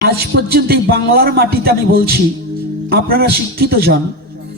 আজ পর্যন্ত এই বাংলার মাটিতে আমি বলছি, আপনারা শিক্ষিত জন,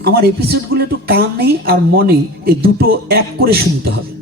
আমার এপিসোডগুলো একটু কানে আর মনে এই দুটো এক করে শুনতে হবে।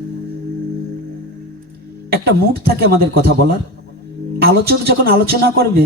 একটা মুড থাকে আমাদের কথা বলার, আলোচক যখন আলোচনা করবে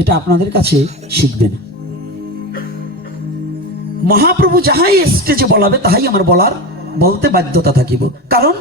এটা আপনাদের কাছে শিখবে না। মহাপ্রভু যাহাই স্টেজে বলাবে তাহাই আমার বলতে বাধ্যতা থাকিব, কারণ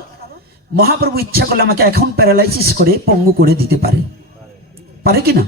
মহাপ্রভু ইচ্ছা করলে আমাকে এখন প্যারালাইসিস করে পঙ্গু করে দিতে পারে, পারে কিনা?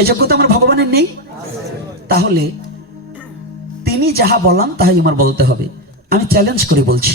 এই যোগ্যতা আমার ভগবানের নেই? তাহলে তিনি যাহা বলান তাহাই আমার বলতে হবে। আমি চ্যালেঞ্জ করে বলছি,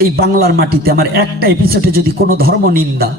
এই বাংলার মাটিতে আমার একটা এপিসোডে যদি কোনো ধর্ম নিন্দা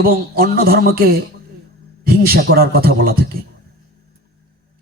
এবং অন্য ধর্মকে হিংসা করার কথা বলা থাকে,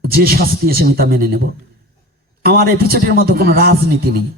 যে শাস্তি এসে আমি তা মেনে নেব। আমার এপিসোডের মধ্যে কোনো রাজনীতি নেই,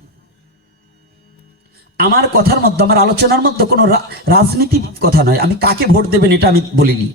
আমার কথার মধ্যে, আমার আলোচনার মধ্যে কোনো রাজনীতি কথা নয়। আমি কাকে ভোট দেবেন এটা আমি বলিনি,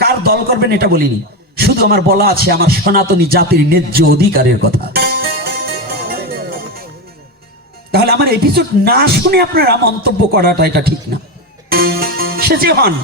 কার দল করবেন এটা বলিনি, শুধু আমার বলা আছে আমার সনাতনী জাতির ন্যায্য অধিকারের কথা। তাহলে আমার এপিসোড না শুনে আপনারা মন্তব্য করাটা এটা ঠিক না। সে যে হন,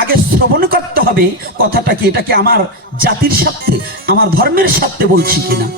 আগে শ্রবণ করতে হবে কথাটা কি, এটা কি আমার জাতির স্বার্থে, আমার ধর্মের স্বার্থে বলছি কিনা।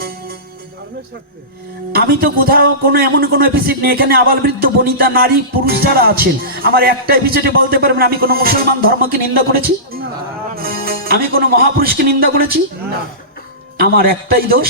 আমি তো কোথাও কোনো এমন কোনো এপিসোড নেই, এখানে আবাল বৃদ্ধ বনিতা নারী পুরুষ যারা আছেন, আমার একটা এপিসোডে বলতে পারবেন আমি কোনো মুসলমান ধর্মকে নিন্দা করেছি, আমি কোনো মহাপুরুষকে নিন্দা করেছি? আমার একটাই দোষ,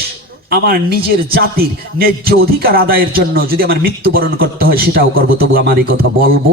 আমার নিজের জাতির ন্যায্য অধিকার আদায়ের জন্য যদি আমার মৃত্যুবরণ করতে হয় সেটাও করবো, তবু আমার এই কথা বলবো।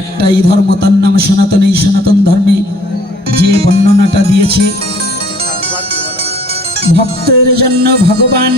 একটাই ধর্ম, তার নাম সনাতন। এই সনাতন ধর্মে যে বর্ণনাটা দিয়েছে, ভক্তের জন্য ভগবান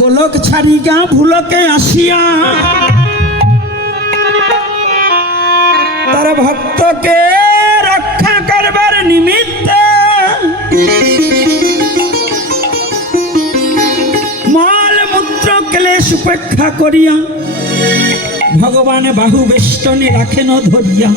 গোলক ছাড়িয়া ভুলকে আসিয়া তার ভক্তকে রক্ষা করবার নিমিত্তে মল মূত্র ক্লেশ উপেক্ষা করিয়া ভগবান বাহু বেষ্টনে রাখেন ধরিয়া।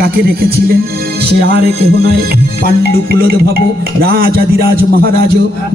কাকে রেখেছিলেন? সে আর কেহ নয়, পাণ্ডু কুলোদ্ভব রাজাদিরাজ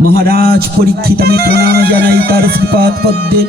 মহারাজ পরীক্ষিত। আমি প্রণাম জানাই তার শ্রীপাদ পদ্মে।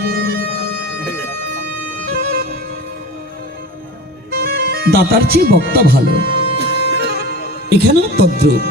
দাতার চেয়ে বক্তা ভালো, এখানেও তদ্রূপ।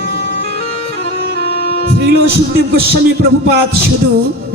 শ্রীল সুখদেব গোস্বামী প্রভুপাদ শুধু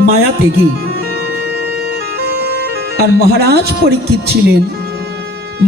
মায়া ত্যাগী, আর মহারাজ পরীক্ষিত ছিলেন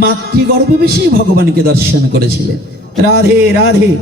মাতৃগর্ভবেশী ভগবানকে দর্শন করেছিলেন। রাধে রাধে।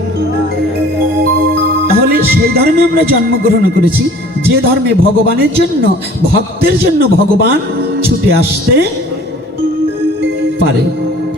তাহলে সেই ধর্মে আমরা জন্মগ্রহণ করেছি, যে ধর্মে ভগবানের জন্য, ভক্তের জন্য ভগবান ছুটে আসতে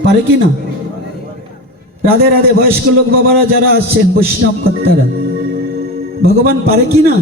পারে কি না? রাধে রাধে। বয়স্ক লোক বাবারা যারা আসছেন, বৈষ্ণব কর্তারা, ভগবান পারে কি না?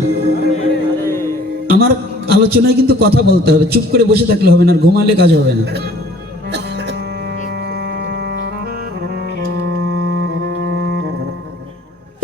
আমার আলোচনায় কিন্তু কথা বলতে হবে, চুপ করে বসে থাকলে হবে না, ঘুমালে কাজ হবে না।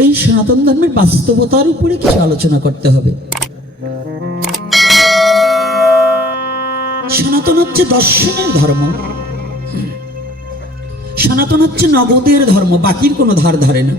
এই সনাতন ধর্মের বাস্তবতার উপরে কিছু আলোচনা করতে হবে। সনাতন হচ্ছে দর্শনের ধর্ম, সনাতন হচ্ছে নগদের ধর্ম, বাকির কোনো ধার ধারে না।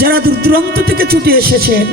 যারা দূর দূরান্ত থেকে ছুটে এসেছেন,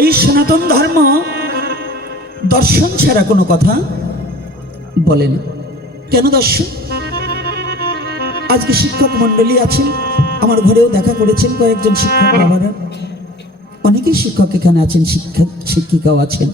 এই সনাতন ধর্ম দর্শন ছাড়া কোনো কথা বলে না। কেন দর্শন? আজকে শিক্ষক মন্ডলী আছেন, আমার ঘরেও দেখা করেছেন কয়েকজন শিক্ষক বাবারা, অনেকেই শিক্ষক এখানে আছেন, শিক্ষিকাও আছেন।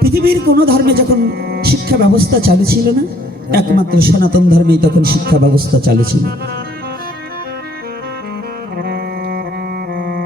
পৃথিবীর কোনো ধর্মে যখন শিক্ষা ব্যবস্থা চালু ছিল না, একমাত্র সনাতন ধর্মেই তখন শিক্ষা ব্যবস্থা চালু ছিল।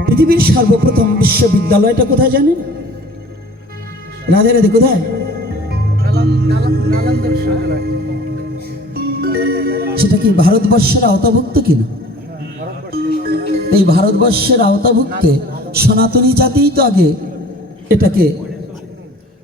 পৃথিবীর সর্বপ্রথম বিশ্ববিদ্যালয়টা কোথায় জানেন? রাধে রাধে। কোথায়? সেটা কি ভারতবর্ষের আওতাভুক্ত কিনা? এই ভারতবর্ষের আওতাভুক্তে সনাতনী জাতিই তো আগে এটাকে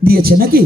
দিয়েছে নাকি?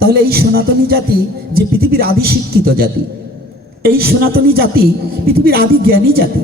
তাহলে এই সনাতনী জাতি যে পৃথিবীর আদি শিক্ষিত জাতি, এই সনাতনী জাতি পৃথিবীর আদি জ্ঞানী জাতি,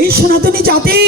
এই সনাতনী জাতি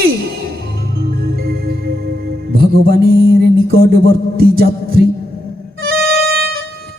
ভগবানের নিকটবর্তী যাত্রী।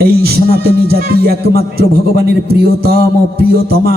এই সনাতনী জাতি একমাত্র ভগবানের প্রিয়তম প্রিয়তমা।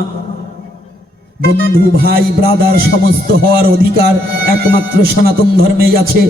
বন্ধু ভাই ব্রাদার সমস্ত হওয়ার অধিকার একমাত্র সনাতন ধর্মেই আছে,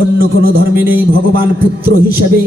অন্য কোনো ধর্মে নেই। ভগবান পুত্র হিসেবে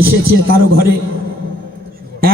এসেছে কারো ঘরে,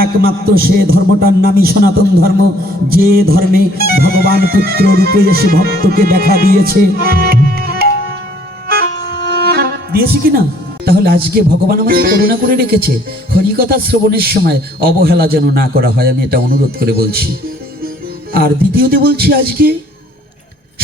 একমাত্র সে ধর্মটার নামই সনাতন ধর্ম, যে ধর্মে ভগবান পুত্র রূপে এসে ভক্তকে দেখা দিয়েছে। দিয়েছে কিনা? তাহলে আজকে ভগবান আমাদের করুণা করে রেখেছে। হরিকথা শ্রবণের সময় অবহেলা যেন না করা হয়, আমি এটা অনুরোধ করে বলছি। আর দ্বিতীয়তে বলছি, আজকে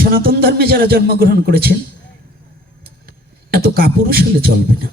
সনাতন ধর্মে যারা জন্মগ্রহণ করেছেন, এত কাপুরুষ হলে চলবে না,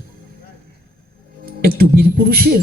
একটু বীর পুরুষের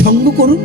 সঙ্গ করুন।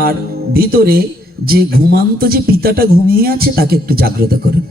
আর ভিতরে যে ঘুমান্ত যে পিতাটা ঘুমিয়ে আছে তাকে একটু জাগ্রত করুন।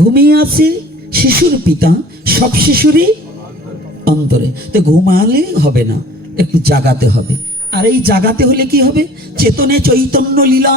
ঘুমিয়ে আছে শিশুর পিতা, সব শিশুরই অন্তরে, তো ঘুমালে হবে না, একটু জাগাতে হবে। আর এই জাগাতে হলে কি হবে? চেতনে চৈতন্য লীলা,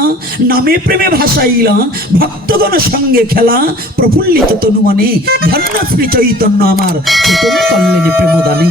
নামে প্রেমে ভাসাইলা, ভক্তগণ সঙ্গে খেলা, প্রফুল্লিত তনু মনে, ধন্য শ্রী চৈতন্য আমার চেতন কল্যাণে প্রেমদানে।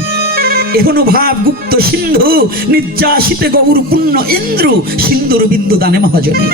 এখনো ভাব গুপ্ত সিন্ধু, নির্যাসিতে গৌর পুণ্য ইন্দ্র, সিন্ধুর বিন্দু দানে মহাজনে।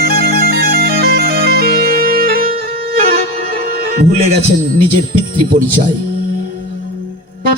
ভুলে গেছেন নিজের পিতৃ পরিচয়।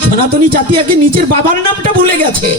সনাতনী জাতি আগে নিজের বাবার নামটা ভুলে গেছে।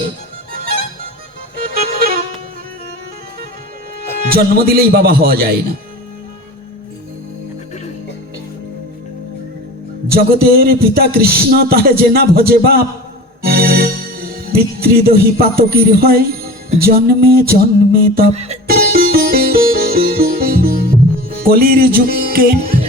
জন্ম দিলেই বাবা হওয়া যায় না। জগতের পিতা কৃষ্ণ তাহে যে না ভজে বাপ, পিতৃদহি পাতকির হয় জন্মে জন্মে তপ।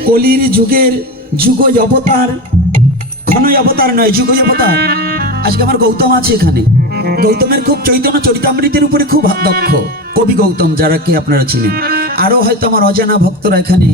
কলির যুগের যুগ অবতার, ক্ষণই অবতার নয়, যুগ অবতার। আজকে আমার গৌতম আছে এখানে, গৌতমের খুব চৈতন্য চরিতামৃতের উপরে খুব দক্ষ কবি গৌতম, যারা কি আপনারা চিনেন। আরো হয়তো আমার অজানা ভক্তরা এখানে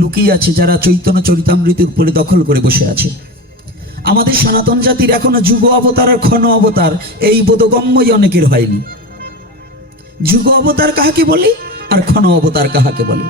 লুকিয়ে আছে, যারা চৈতন্য চরিতামৃতের উপরে দখল করে বসে আছে। আমাদের সনাতন জাতির এখনো যুগ অবতার আর ক্ষণ অবতার এই বোধগম্যই অনেকের হয়নি। যুগ অবতার কাহাকে বলি আর ক্ষণ অবতার কাহাকে বলে?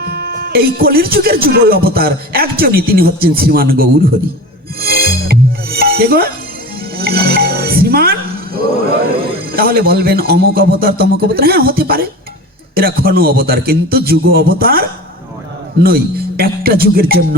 এই কলির যুগের যুগ অবতার একজনই, তিনি হচ্ছেন শ্রীমান গৌর হরি। শ্রীমান, তাহলে বলবেন অমক অবতার তমক অবতার, হ্যাঁ হতে পারে, এরা ক্ষণ অবতার, কিন্তু যুগ অবতার নই। একটা যুগের জন্য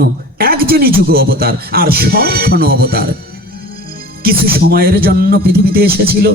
একজনই যুগ অবতার, আর সব ক্ষণ অবতার। কিছু সময়ের জন্য পৃথিবীতে এসেছিল,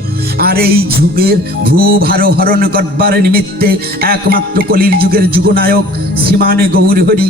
আর এই যুগের ভূভার হরণ করবার নিমিত্তে একমাত্র কলির যুগের যুগনায়ক শ্রীমান গৌর হরি,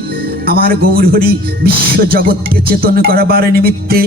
আমার গৌর হরি বিশ্ব জগৎকে চেতন করাবার নিমিত্তে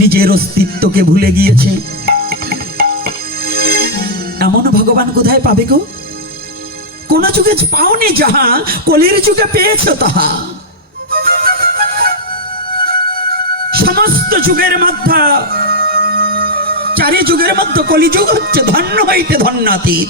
নিজের অস্তিত্বকে ভুলে গিয়েছে। এমন ভগবান কোথায় পাবে গো? কোন যুগে পাওনি যাহা, কলির যুগে পেয়েছ তাহা। সমস্ত যুগের মধ্যে, চারি যুগের মধ্যে কলিযুগ হচ্ছে ধন্য হইতে ধন্যাতীত।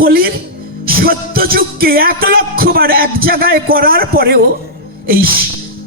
কলির সত্য যুগকে 1,00,000 বার এক জায়গায় করার পরেও এই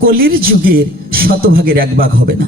কলির যুগের 100 ভাগের 1 ভাগ হবে না।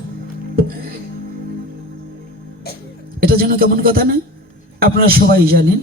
এটা যেন কেমন কথা না? আপনারা সবাই জানেন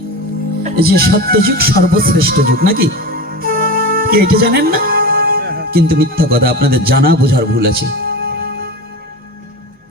যে সত্যযুগ সর্বশ্রেষ্ঠ যুগ, নাকি? এটা জানেন না? কিন্তু মিথ্যা কথা, আপনাদের জানা বোঝার ভুল আছে।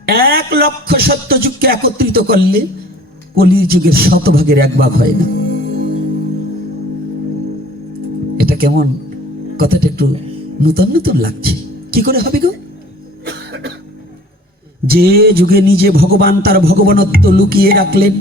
1,00,000 সত্যযুগকে একত্রিত করলে কলির যুগের 100 ভাগের 1 ভাগ হয় না। এটা কেমন কথাটা একটু নতুন নতুন লাগছে। কি করে হবে গো? যে যুগে নিজে ভগবান তার ভগবানত্ব লুকিয়ে রাখলেন,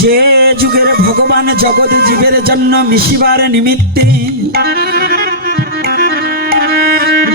যে যুগের ভগবান জগৎ জীবের জন্য মিশিবার নিমিত্তে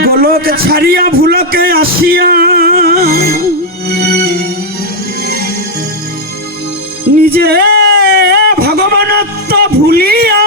গোলক ছাড়িয়া ভুলকে আসিয়া নিজে ভগবানত্ব ভুলিয়া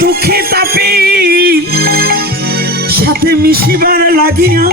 দুঃখে তাপি সাথে মিশিবার লাগিয়া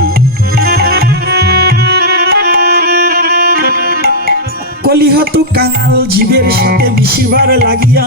কলিহত কাঙাল জীবের সাথে মিশিবার লাগিয়া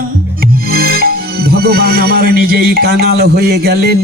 ভগবান আমার নিজেই কাঙাল হয়ে গেলেন,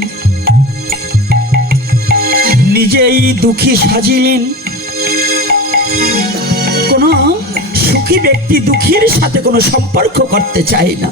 নিজেই দুঃখী সাজিলেন। কোন সুখী ব্যক্তি দুঃখীর সাথে কোনো সম্পর্ক করতে চায় না,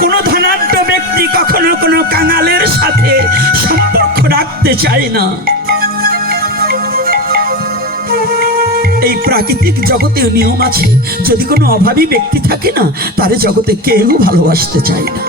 কোন ধনাঢ্য ব্যক্তি ব্যক্তি কখনো কোনো কাঙালের সাথে সম্পর্ক রাখতে চায় না। এই প্রাকৃতিক জগতে নিয়ম আছে, যদি কোনো অভাবী ব্যক্তি থাকে না, তারে জগতে কেউ ভালোবাসতে চায় না।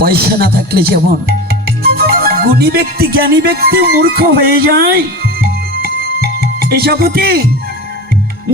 পয়সা না থাকলে যেমন গুণী ব্যক্তি জ্ঞানী ব্যক্তিও মূর্খ হয়ে যায়, এই জগতে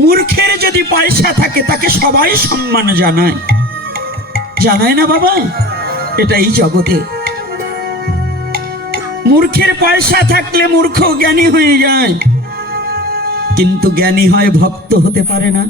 মূর্খের যদি পয়সা থাকে তাকে সবাই সম্মান জানায়, জানায় না বাবা? এটা এই জগতে মূর্খের পয়সা থাকলে মূর্খ জ্ঞানী হয়ে যায়, কিন্তু জ্ঞানী হয় ভক্ত হতে পারে না।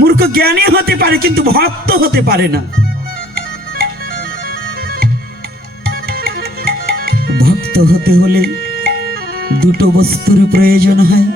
মূর্খ জ্ঞানী হতে পারে কিন্তু ভক্ত হতে পারে না। ভক্ত হতে হলে দুটো বস্তুর প্রয়োজন হয়।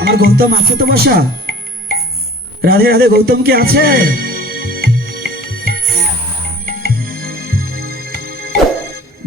আমার গৌতম আছে তো বসা? রাধে রাধে। গৌতম কি আছে?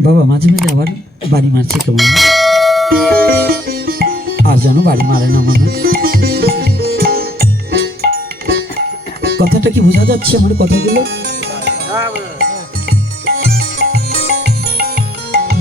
বাবা মাঝে মাঝে আবার বাড়ি মারছে কেমন, আর যেন বাড়ি মারে না মনে। কথাটা কি বোঝা যাচ্ছে আমার কথাগুলো?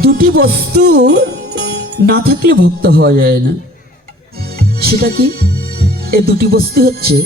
দুটি বস্তু না থাকলে ভক্ত হওয়া যায় না। সেটা কি? এই দুটি বস্তু হচ্ছে,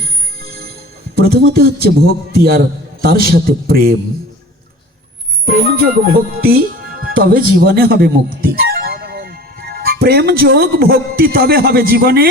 প্রথমত হচ্ছে ভক্তি আর তার সাথে প্রেম। প্রেম যোগ ভক্তি, তবে জীবনে হবে মুক্তি। প্রেম যোগ ভক্তি, তবে হবে জীবনে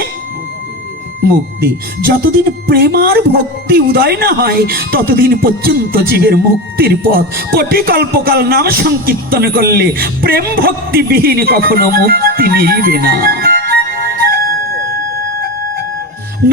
মুক্তি। যতদিন প্রেম আর ভক্তি উদয় না হয় ততদিন পর্যন্ত জীবের মুক্তির পথ। কোটি কল্পকাল নাম সংকীর্তন করলে প্রেম ভক্তি বিহীন কখনো মুক্তি মিলবে না।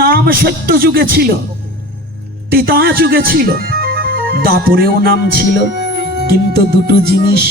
নাম সত্য যুগে ছিল, ত্রেতা যুগে ছিল, দাপরেও নাম ছিল, কিন্তু দুটো জিনিস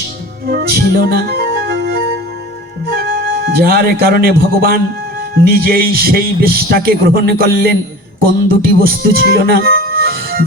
ছিল না, যার কারণে ভগবান নিজেই সেই বেশটাকে গ্রহণ করলেন। কোন দুটি বস্তু ছিল না?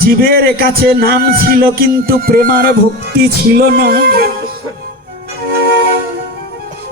জীবের কাছে নাম ছিল কিন্তু প্রেমার ভক্তি ছিল না।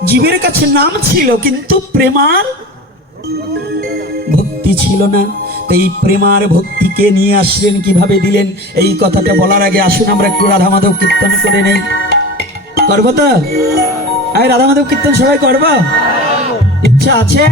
জীবের কাছে নাম ছিল কিন্তু প্রেমার ভক্তি ছিল না। এই প্রেমার ভক্তিকে নিয়ে আসলেন, কিভাবে দিলেন? এই কথাটা বলার আগে আসুন আমরা একটু রাধা মাধব কীর্তন করে নেই। করবো তো? এই রাধা মাধব কীর্তন সবাই করবো? ইচ্ছা আছে?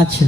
আচ্ছা।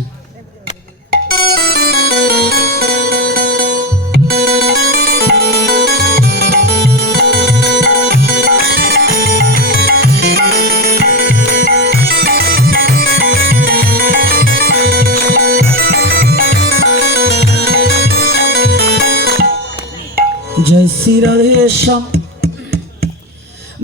জয় শ্রী রাধে শ্যাম।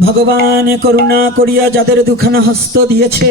ভগবান করুণা করিয়া যাদের দুখানা হস্ত দিয়েছে,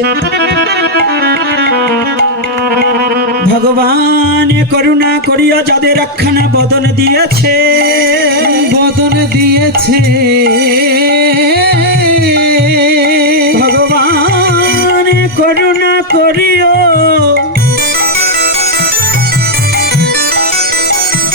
ভগবান করুণা করিয়া যাদের একখানা বদন দিয়েছে, বদন দিয়েছে, ভগবান করুণা করিও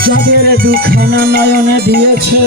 যাদের দুখানা নয়ন দিয়েছে,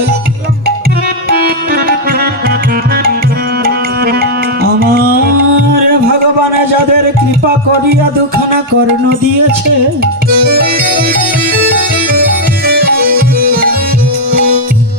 আমার ভগবান যাদের কৃপা করিয়া দুখানা কর্ণ দিয়েছে,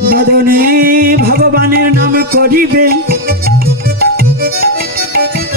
বদনে ভগবানের নাম করিবে,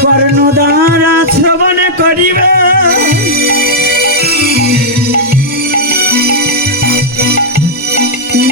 কর্ণ দ্বারা শ্রবণ করিবে,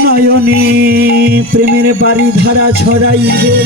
নয়নে প্রেমের বাড়ি ধারা ছড়াইবে,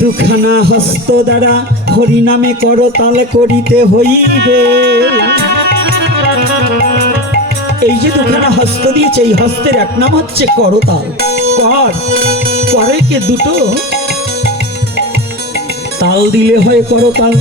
দুখানা হস্ত দ্বারা হরি নামে করতাল করিতে হইবে। এই যে দুখানা হস্ত দিয়েছে, এই হস্তের এক নাম হচ্ছে করতাল। কর, করে কে দুটো তাল দিলে হয় করতাল।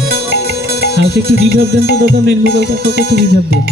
হালকা একটু রিভার্ব দেন তো দাদা, মেন মোবাইলটা একটু রিভার্ব দেন।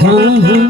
হ্যাঁ হ্যাঁ,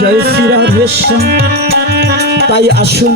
জয় শ্রী রাধেশ্যাম। তাই আসুন,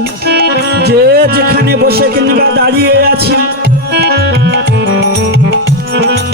যে যেখানে বসে কিংবা দাঁড়িয়ে আছি,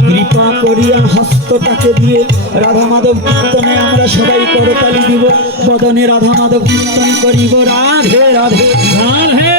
কৃপা করিয়া হস্তটাকে দিয়ে রাধা মাধব কীর্তনে আমরা সবাই করতালি দিব, বদনে রাধা মাধব কীর্তন করিব। রাধে রাধে রাধে।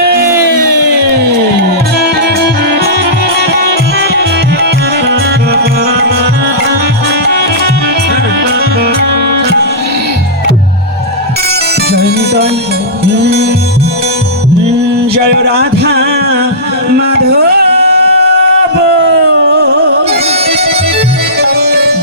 কীর্তন জয় রাধা মাধব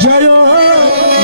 জয়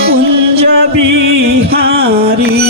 কুঞ্জ বিহারী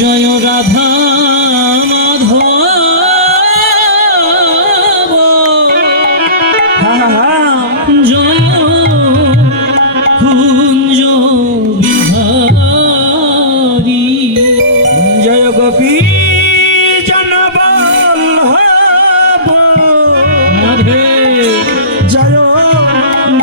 জয় রাধা মাধব জয় কুঞ্জ বিহারী জয় গোপী জনবল্লভ রাধে জয়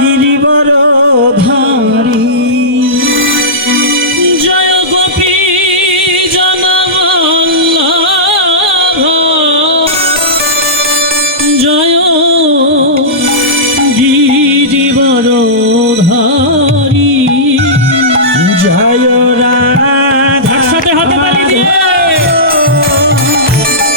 গিরিবর ধারী জয় গোপী জনবল্লভ জয় গিরিবরধারী জয় রাধা একসাথে হাতে তালি দিয়ে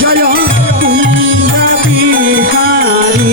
জয় কুঞ্জ বিহারী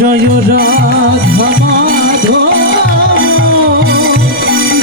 জয় রাধা মাধব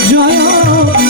জয়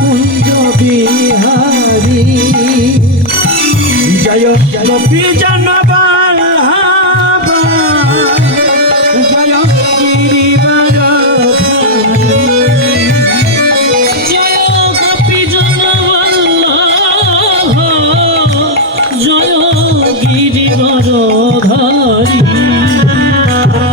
কুঞ্জ বিহারী জয় গোপী জনবল্লভ জয় গিরিবর ধারী জয় গোপী জনবল্লভ জয় গিরিবরধারী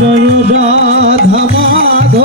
জয় রাধা মাধব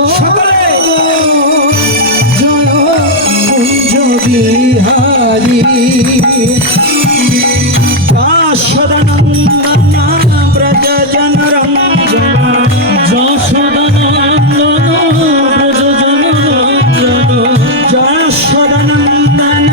জয় কুঞ্জ বিহারী ব্রজ জনরঞ্জন যশোদানন্দন ব্রজ জনরঞ্জন যশোদানন্দন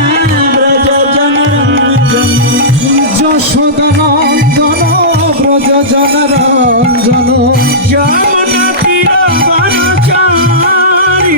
ব্রজ জনরঞ্জন যশোদানন্দন ব্রজ জনরঞ্জন যমুনা তীর বনচারী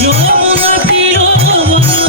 যমুনা তীর বনচারী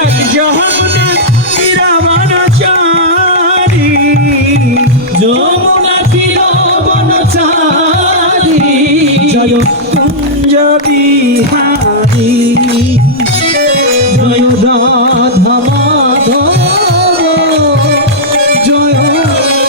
যমুনা তীর বনচারী যমুনা তীর বনচারী জয় কুঞ্জ বিহারী জয় রাধা মাধব জয়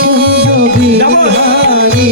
কুঞ্জ বিহারী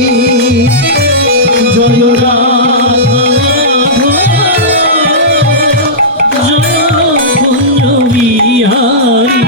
জয় রাধা মাধব জয় কুঞ্জ বিহারী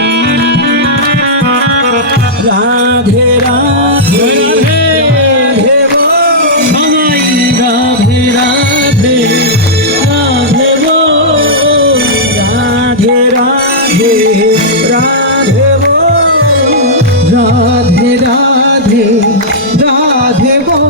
রাধে রাধে রাধে সবাই রাধে রাধে রাধে বল রাধে রাধে রাধে রাধে রাধে রাধে বল রাধে রাধে রাধে রাধে রাধে বল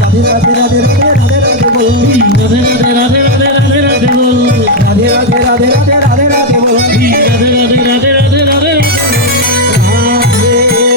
রাধে রাধে রাধে রাধে রাধে বল রাধে রাধে রাধে রাধে রাধে রাধে বল রাধে রাধে রাধে রাধে রাধে রাধে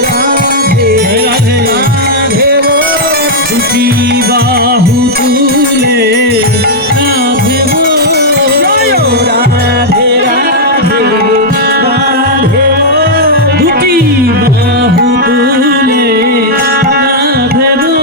রাধে রাধে রাধে বল দুটি বাহু তুলে রাধে বল জয় রাধে রাধে রাধে বল দুটি বাহু তুলে রাধে বল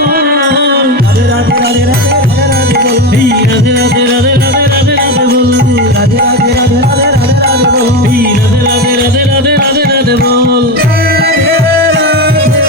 রাধে রাধে রাধে রাধে রাধে রাধে বল এই রাধে রাধে রাধে রাধে রাধে রাধে বল রাধে রাধে রাধে রাধে রাধে রাধে বল এই রাধে রাধে রাধে রাধে রাধে রাধে বল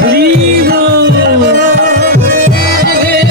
হরি বল রাধে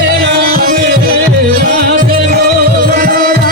রাধে রাধে বল রাধে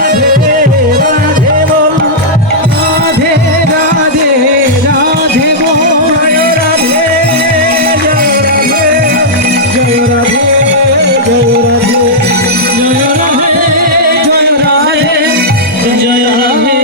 রাধে বল রাধে রাধে রাধে বল জয় রাধে জয় রাধে জয় রাধে জয় রাধে জয় রাধে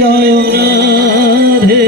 জয় রাধে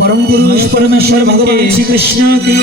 परम पुरुष परमेश्वर भगवान श्री कृष्ण की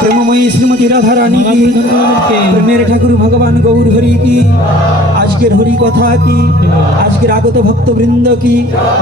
प्रेममयी श्रीमती राधा रानी की प्रेमेर ठाकुर भगवान गौर हरि की आजकेर हरि कथा की आजकेर आगत भक्तवृंद की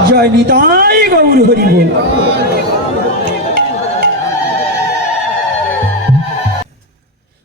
जय निताई गौर हरि बोल।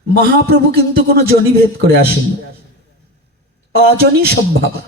মহাপ্রভু কিন্তু কোনো জনিভেদ করে আসেনি, অজনী সব ভাবা।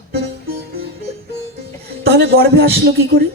তাহলে গর্ভে আসলো কি করে?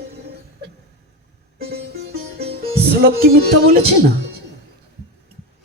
শ্লোক কি মিথ্যা বলেছে? না,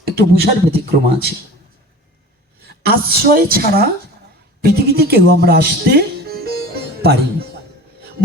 একটু বুঝার ব্যতিক্রম আছে। আশ্রয় ছাড়া পৃথিবীতে কেউ আমরা আসতে পারি।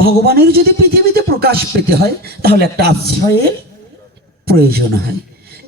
ভগবানের যদি পৃথিবীতে প্রকাশ পেতে হয় তাহলে একটা আশ্রয়ের প্রয়োজন হয়।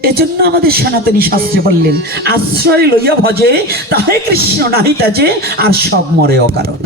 এজন্য আমাদের সনাতনী শাস্ত্রে বললেন, আশ্রয় লইয়া ভজে তাহাই কৃষ্ণ নাহি তাজে, আর সব মরে অকারণ।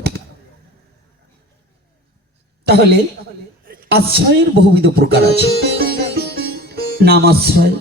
তাহলে আশ্রয়ের বহুবিধ প্রকার আছে। নামাশ্রয়,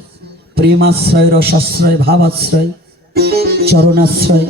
প্রেমাশ্রয়, রসাশ্রয়, ভাবাশ্রয়, চরণাশ্রয়,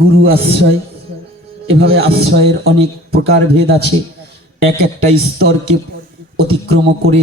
গুরু আশ্রয়, এভাবে আশ্রয়ের অনেক প্রকার ভেদ আছে। এক একটা স্তরকে অতিক্রম করে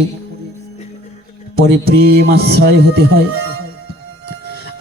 পরে প্রেম আশ্রয় হতে হয়।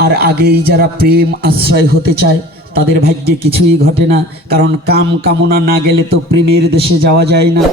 আর আগেই যারা প্রেম আশ্রয় হতে চায় তাদের ভাগ্যে কিছুই ঘটে না, কারণ কাম কামনা না গেলে তো প্রেমের দেশে যাওয়া যায় না।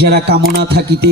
যারা কামনা থাকিতে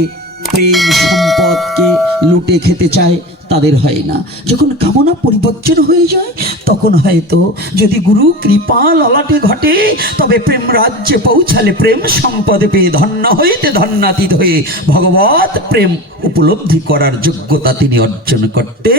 প্রেম সম্পদকে লুটে খেতে চায় তাদের হয় না। যখন কামনা পরিবর্তন হয়ে যায় তখন হয়তো যদি গুরু কৃপা ললাটে ঘটে, তবে প্রেম রাজ্যে পৌঁছালে প্রেম সম্পদ পেয়ে ধন্য হইতে ধন্যাতীত হয়ে ভগবত প্রেম উপলব্ধি করার যোগ্যতা তিনি অর্জন করতে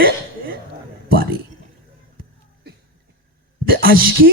পারে। আজকে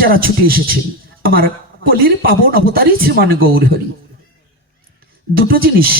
যারা ছুটে এসেছেন আমার কলির পাবন অবতারী শ্রীমান গৌর হরি, দুটো জিনিস,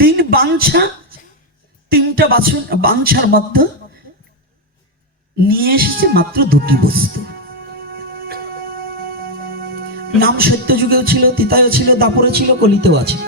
তিন বাঞ্ছা, তিনটা বাঞ্ছার মধ্যে নিয়ে এসেছে মাত্র দুটি বস্তু। নাম সত্য যুগেও ছিল, তিতায়ও ছিল, দাপরে ছিল, কলিতেও আছে।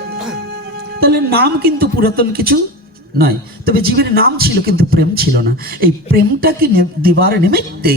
তাহলে নাম কিন্তু পুরাতন কিছু নয়, তবে জীবের নাম ছিল কিন্তু প্রেম ছিল না। এই প্রেমটাকে দিবার নিমিত্তে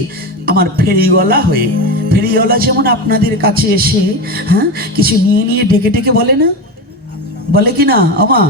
আমার ফেরিওয়ালা হয়ে, ফেরিওয়ালা যেমন আপনাদের কাছে এসে কিছু নিয়ে নিয়ে ডেকে ডেকে বলে না, বলে কি না আমা?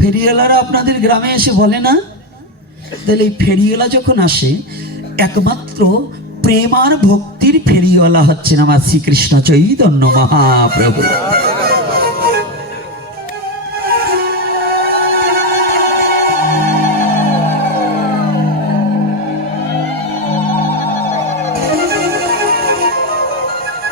ফেরিওয়ালারা আপনাদের গ্রামে এসে বলে না? তাহলে এই ফেরিওয়ালা যখন আসে, একমাত্র প্রেম আর ভক্তির ফেরিওয়ালা হচ্ছেন আমার শ্রীকৃষ্ণ চৈতন্য মহাপ্রভু।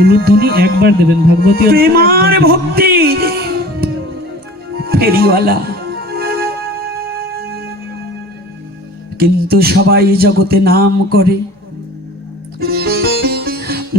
উলুধ্বনি একবার দেবেন ভগবতী। প্রেমার ভক্তি ফেরিওয়ালা, কিন্তু সবাই জগতে নাম করে,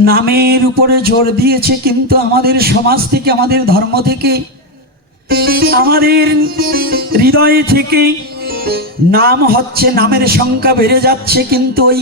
নামের উপরে জোর দিয়েছে, কিন্তু আমাদের সমাজ থেকে, আমাদের ধর্ম থেকে, আমাদের হৃদয় থেকে নাম হচ্ছে, নামের সংখ্যা বেড়ে যাচ্ছে, কিন্তু ওই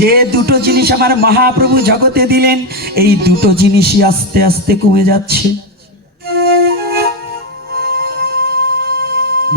যে দুটো জিনিস আমার মহাপ্রভু জগতে দিলেন, এই দুটো জিনিসই আস্তে আস্তে কমে যাচ্ছে।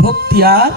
ভক্তি আর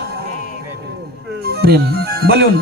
প্রেম। বলুন,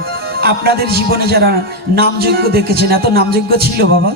আপনাদের জীবনে যারা নামযজ্ঞ দেখেছেন, এত নামযজ্ঞ ছিল বাবা?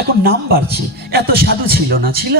এখন নাম বাড়ছে। এত সাধু ছিল না? ছিল?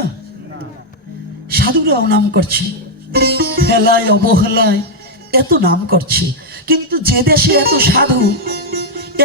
সাধুরাও নাম করছে, হেলায় অবহেলায় এত নাম করছে। কিন্তু যে দেশে এত সাধু,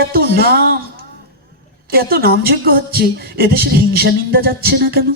এত নাম, এত নামযজ্ঞ হচ্ছে, এদেশের হিংসা নিন্দা যাচ্ছে না কেন?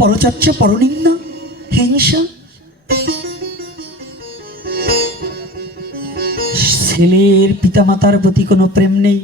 পরচর্চা, পরনিন্দা, হিংসা। ছেলের পিতামাতার প্রতি কোনো প্রেম নেই,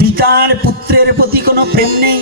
পিতার পুত্রের প্রতি কোনো প্রেম নেই,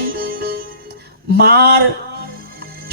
মার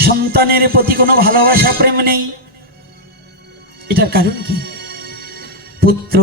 সন্তানের প্রতি কোনো ভালোবাসা প্রেম নেই। এটার কারণ কি? পুত্র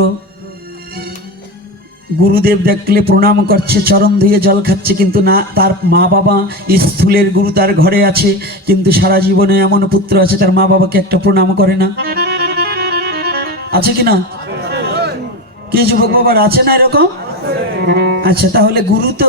গুরুদেব দেখলে প্রণাম করছে, চরণ ধুয়ে জল খাচ্ছে, কিন্তু না, তার মা বাবা স্থূলের গুরু তার ঘরে আছে, কিন্তু সারা জীবনে এমন পুত্র আছে তার মা বাবাকে একটা প্রণাম করে না। আছে কি না? কি যুবক বাবার আছে না এরকম? আচ্ছা, তাহলে গুরু তো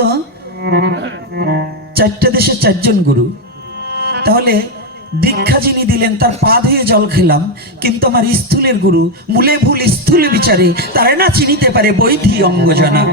চারটে দেশে চারজন গুরু। তাহলে দীক্ষা যিনি দিলেন তার পা ধুয়ে জল খেলাম, কিন্তু আমার স্থূলের গুরু মূলে ভুল স্থূল বিচারে তারা না চিনিতে পারে বৈধি অঙ্গ জানা।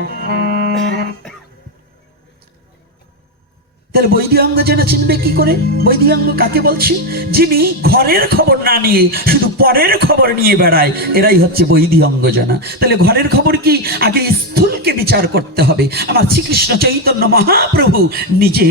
তাহলে বৈধি অঙ্গ জানা চিনবে কি করে? বৈধি অঙ্গ কাকে বলছি? যিনি ঘরের খবর না নিয়ে শুধু পরের খবর নিয়ে বেড়ায়, এরাই হচ্ছে বৈধি অঙ্গ জানা। তাহলে ঘরের খবর কি? আগে স্থূলকে বিচার করতে হবে। আমার শ্রীকৃষ্ণ চৈতন্য মহাপ্রভু নিজে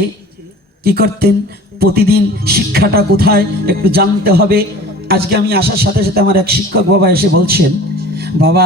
কি করতেন? প্রতিদিন শিক্ষাটা কোথায় একটু জানতে হবে, আজকে আমি আসার সাথে সাথে আমার এক শিক্ষক বাবা এসে বলছেন, বাবা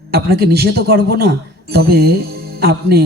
আপনাকে নিষেধ করব না, তবে আপনি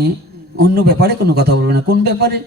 অন্য ব্যাপারে কোনো কথা বলবেন না। কোন ব্যাপারে?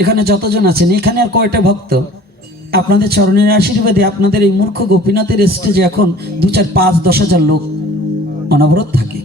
এখানে যতজন আছেন, এখানে আর কয়টা ভক্ত আপনাদের চরণের আশীর্বাদে আপনাদের এই মূর্খ গোপীনাথের স্টেজে এখন 2, 4, 5, 10 হাজার লোক অনবরত থাকে।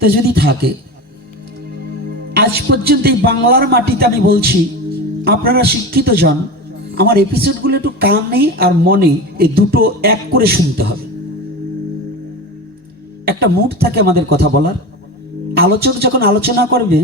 তো যদি থাকে, আজ পর্যন্ত এই বাংলার মাটিতে আমি বলছি, আপনারা শিক্ষিত জন, আমার এপিসোডগুলো একটু কানে আর মনে এই দুটো এক করে শুনতে হবে। একটা মুড থাকে আমাদের কথা বলার, আলোচক যখন আলোচনা করবে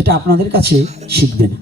এটা আপনাদের কাছে শিখবে না।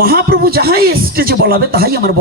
মহাপ্রভু যাহাই স্টেজে বলাবে তাহাই আমার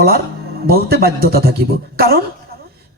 বলতে বাধ্যতা থাকিব, কারণ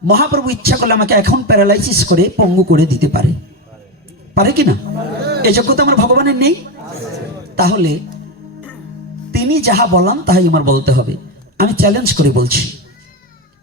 মহাপ্রভু ইচ্ছা করলে আমাকে এখন প্যারালাইসিস করে পঙ্গু করে দিতে পারে কি না? এই যোগ্যতা আমার ভগবানের নেই? তাহলে তিনি যাহা বলান তাহাই আমার বলতে হবে। আমি চ্যালেঞ্জ করে বলছি,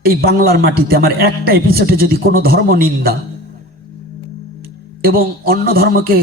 এই বাংলার মাটিতে আমার একটা এপিসোডে যদি কোনো ধর্ম নিন্দা এবং অন্য ধর্মকে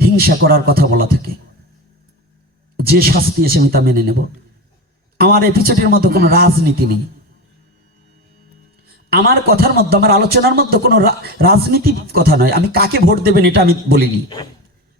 হিংসা করার কথা বলা থাকে, যে শাস্তি এসে আমি তা মেনে নেব। আমার এপিসোডের মধ্যে কোনো রাজনীতি নেই, আমার কথার মধ্যে, আমার আলোচনার মধ্যে কোনো রাজনীতি কথা নয়। আমি কাকে ভোট দেবেন এটা আমি বলিনি,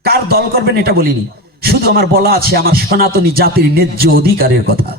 কার দল করবেন এটা বলিনি, শুধু আমার বলা আছে আমার সনাতনী জাতির ন্যায্য অধিকারের কথা।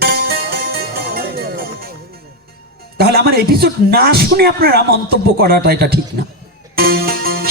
তাহলে আমার এপিসোড না শুনে আপনারা মন্তব্য করাটা এটা ঠিক না।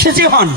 সে যে হন,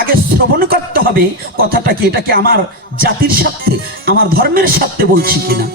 আগে শ্রবণ করতে হবে কথাটা কি, এটা কি আমার জাতির স্বার্থে, আমার ধর্মের স্বার্থে বলছি কিনা।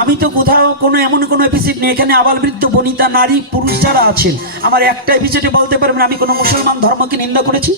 আমি তো কোথাও কোনো এমন কোনো এপিসোড নেই, এখানে আবাল বৃদ্ধ বনিতা নারী পুরুষ যারা আছেন, আমার একটা এপিসোডে বলতে পারবেন আমি কোনো মুসলমান ধর্মকে নিন্দা করেছি,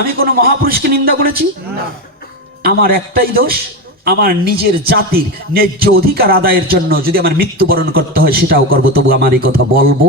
আমি কোনো মহাপুরুষকে নিন্দা করেছি। আমার একটাই দোষ, আমার নিজের জাতির ন্যায্য অধিকার আদায়ের জন্য যদি আমার মৃত্যুবরণ করতে হয় সেটাও করবো, তবু আমার এই কথা বলবো।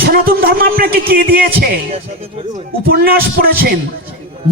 সনাতন ধর্ম আপনাকে কি দিয়েছে? উপন্যাস পড়েছেন,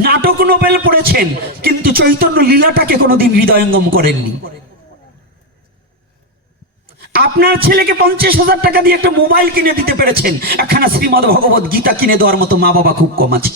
নাটক নোবেল পড়েছেন, কিন্তু চৈতন্য লীলাটাকে কোনোদিন হৃদয়ঙ্গম করেননি। আপনার ছেলেকে 50,000 টাকা দিয়ে একটা মোবাইল কিনে দিতে পেরেছেন, একখানা শ্রীমদ ভগবত গীতা কিনে দেওয়ার মতো মা বাবা খুব কম আছে।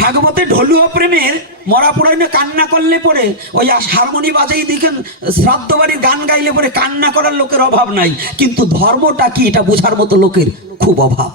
ভাগবতে ঢলুয়া প্রেমের মরা পড়াইনে কান্না করলে পরে ওই হারমোনি বাজাই দেখেন, শ্রাদ্ধ বাড়ির গান গাইলে পরে কান্না করার লোকের অভাব নাই, কিন্তু ধর্মটা কি এটা বোঝার মতো লোকের খুব অভাব।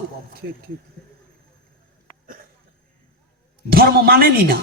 ধর্ম মানেনি না,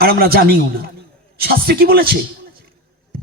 আর আমরা জানিও না। শাস্ত্রে কি বলেছে?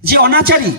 যে অনাচারী,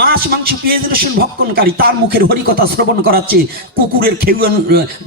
মাছ মাংস পেঁয়াজ রসুন ভক্ষণকারী, তার মুখের হরিকথা শ্রবণ করাচ্ছে কুকুরের খেউয়ান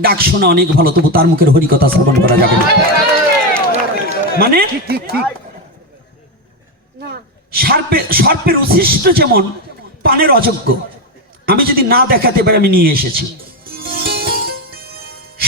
ডাক শোনা অনেক ভালো, তবু তার মুখের হরিকথা শ্রবণ করা যাবে না। মানে সর্পের উচ্ছিষ্ট যেমন পানের অযোগ্য, আমি যদি না দেখাতে পারি আমি নিয়ে এসেছি।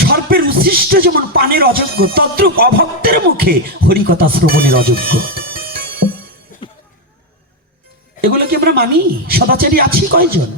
সর্পের উচ্ছিষ্ট যেমন পানের অযোগ্য, তদ্রূপ অভক্তের মুখে হরিকথা শ্রবণের অযোগ্য। এগুলো কি আমরা মানি? সদাচারী আছি কয়জন?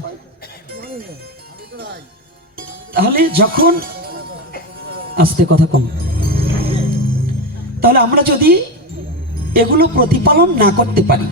তাহলে যখন আস্তে কথা কম, তাহলে আমরা যদি এগুলো প্রতিপালন না করতে পারি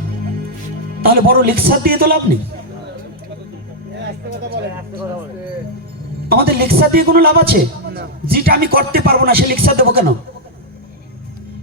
তাহলে বড় লেকচার দিয়ে তো লাভ নেই। আমাদের লেকচার দিয়ে কোনো লাভ আছে? যেটা আমি করতে পারবো না সে লেকচার দেবো কেন?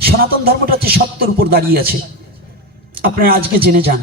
সনাতন ধর্মটা হচ্ছে সত্যের উপর দাঁড়িয়ে আছে। আপনারা আজকে জেনে যান,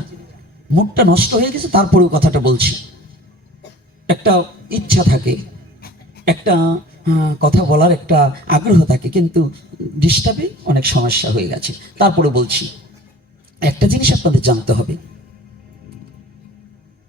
মুডটা নষ্ট হয়ে গেছে, তারপরেও কথাটা বলছি। একটা ইচ্ছা থাকে, একটা কথা বলার একটা আগ্রহ থাকে, কিন্তু ডিস্টার্বে অনেক সমস্যা হয়ে গেছে। তারপরে বলছি, একটা জিনিস আপনাদের জানতে হবে,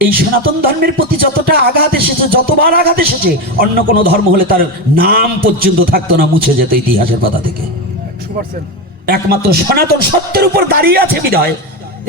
এই সনাতন ধর্মের প্রতি যতটা আঘাত এসেছে, যতবার আঘাত এসেছে, অন্য কোনো ধর্ম হলে তার নাম পর্যন্ত থাকতো না, মুছে যেত ইতিহাসের পাতা থেকে। একমাত্র সনাতন সত্যের উপর দাঁড়িয়ে আছে বিধায়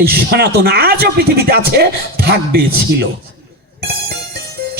এই সনাতন আজও পৃথিবীতে আছে, থাকবে, ছিল।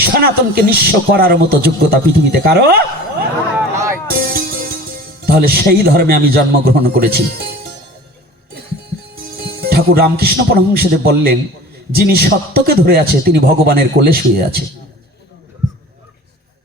সনাতনকে নিঃস্ব করার মতো যোগ্যতা পৃথিবীতে কারো। তাহলে সেই ধর্মে আমি জন্মগ্রহণ করেছি। ঠাকুর রামকৃষ্ণ পরমহংসদেব বললেন, যিনি সত্যকে ধরে আছে তিনি ভগবানের কোলে শুয়ে আছে।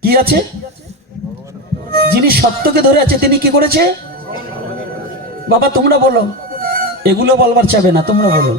কি আছে? যিনি সত্যকে ধরে আছে তিনি কি করেছে? বাবা তোমরা বলো, এগুলো বলবার চাবে না, তোমরা বলো।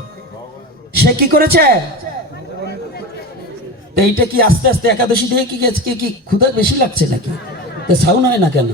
সে কি করেছে? তো এইটা কি আস্তে আস্তে একাদশী দিয়ে কি ক্ষুধা বেশি লাগছে নাকি? তো সাউন্ড হয় না কেন?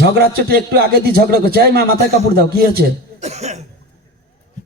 ঝগড়া চোটে একটু আগে দিয়ে ঝগড়া করছে, এই মা মাথায় কাপড় দাও, কি আছে?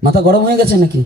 মাথা গরম হয়ে গেছে নাকি?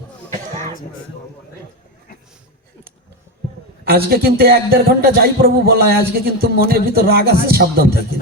আজকে কিন্তু 1-1.5 ঘন্টা যাই প্রভু বলায়, আজকে কিন্তু মনের ভিতর রাগ আছে, সাবধান থাকেন।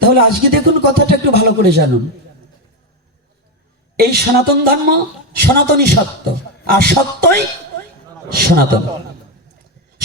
তাহলে আজকে দেখুন কথাটা একটু ভালো করে জানুন। এই সনাতন ধর্ম সনাতনী সত্য, আর সত্যই সনাতন।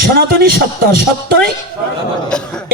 সনাতনী সত্য আর সত্যই,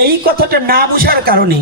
এই কথাটা না বুঝার কারণে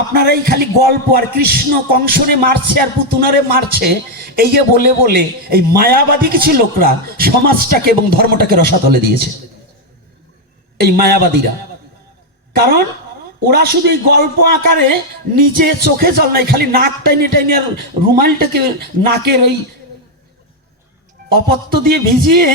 আপনারা এই খালি গল্প আর কৃষ্ণ কংসরে মারছে আর পুতুনারে মারছে এই যে বলে বলে এই মায়াবাদী কিছু লোকরা সমাজটাকে এবং ধর্মটাকে রসাতলে দিয়েছে, এই মায়াবাদীরা। কারণ ওরা শুধু এই গল্প আকারে নিজে চোখে জল নাই, খালি নাক টাইনে টাইনে আর রুমালটাকে নাকের ওই অপত্য দিয়ে ভিজিয়ে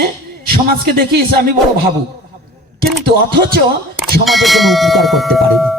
সমাজকে দেখিয়েছে আমি বড় ভাবুক, কিন্তু অথচ সমাজের কোনো উপকার করতে পারেনি,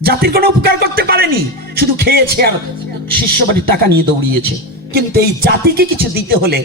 জাতির কোনো উপকার করতে পারেনি, শুধু খেয়েছে আর শিষ্যবাড়ির টাকা নিয়ে দৌড়িয়েছে। কিন্তু এই জাতিকে কিছু দিতে হলে,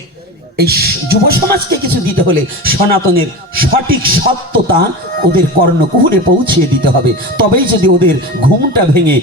এই যুব সমাজকে কিছু দিতে হলে সনাতনের সঠিক সত্যতা ওদের কর্ণকুহরে পৌঁছিয়ে দিতে হবে, তবেই যদি ওদের ঘুমটা ভেঙে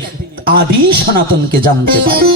আদি সনাতনকে জানতে পারে।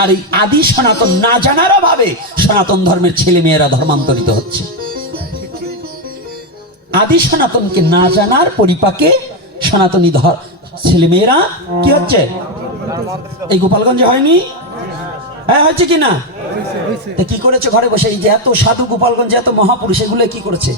আর এই আদি সনাতন না জানার অভাবে সনাতন ধর্মের ছেলে মেয়েরা ধর্মান্তরিত হচ্ছে। আদি সনাতনকে না জানার পরিপাকে সনাতনী ছেলে মেয়েরা কি হচ্ছে? এই গোপালগঞ্জে হয়নি? হ্যাঁ হয়েছে কি না? কি করেছে ঘরে বসে? এই যে এত সাধু গোপালগঞ্জে, এত মহাপুরুষ, এগুলো কি করেছে?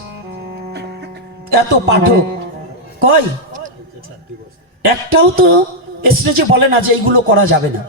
এত পাঠক কই একটাও তো স্টেজে বলে না যে এইগুলো করা যাবে না।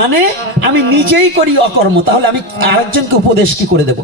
মানে আমি নিজেই করি অকর্ম, তাহলে আমি আরেকজনকে উপদেশ কি করে দেব?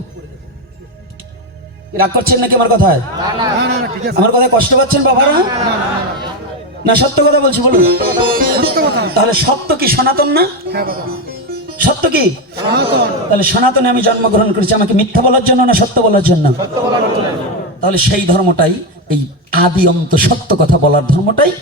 রাগ করছেন নাকি আমার কথায়? আমার কথায় কষ্ট পাচ্ছেন বাবারা? না সত্য কথা বলছি, বলুন। তাহলে সত্য কি সনাতন না? সত্য কি? তাহলে সনাতনে আমি জন্মগ্রহণ করেছি, আমাকে মিথ্যা বলার জন্য না সত্য বলার জন্য? তাহলে সেই ধর্মটাই, এই আদি অন্ত সত্য কথা বলার ধর্মটাই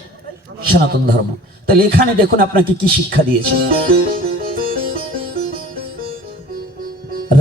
সনাতন ধর্ম। তাহলে এখানে দেখুন আপনাকে কি শিক্ষা দিয়েছে।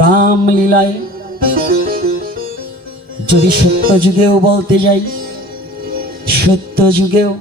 রামলীলায় যদি সত্য যুগেও বলতে যাই, সত্য যুগেও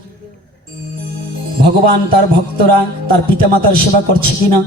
ভগবান তার ভক্তরা তার পিতামাতার সেবা করছে কিনা?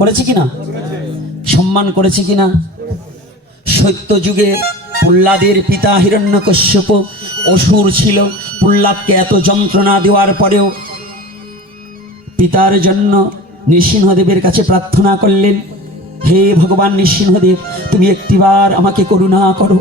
করেছে কিনা? সম্মান করেছে কিনা? সত্য যুগে প্রহ্লাদের পিতা হিরণ্যকশ্যপ অসুর ছিল, প্রহ্লাদকে এত যন্ত্রণা দেওয়ার পরেও পিতার জন্য নৃসিংহদেবের কাছে প্রার্থনা করলেন, হে ভগবান নৃসিংহদেব, তুমি একটিবার আমাকে করুণা করো,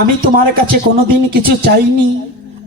আমি তোমার কাছে কোনোদিন কিছু চাইনি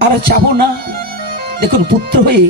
আর চাবো না। দেখুন পুত্র হয়ে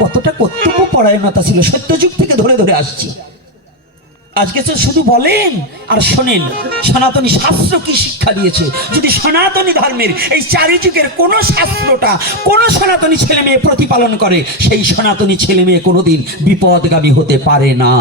কতটা কর্তব্য পরায়ণতা ছিল, সত্যযুগ থেকে ধরে ধরে আসছি। আজকে তো শুধু বলেন আর শোনেন সনাতনী শাস্ত্র কি শিক্ষা দিয়েছে। যদি সনাতনী ধর্মের এই চারিযুগের কোন শাস্ত্রটা কোন সনাতনী ছেলে মেয়ে প্রতিপালন করে, সেই সনাতনী ছেলে মেয়ে কোনোদিন বিপদগামী হতে পারে না।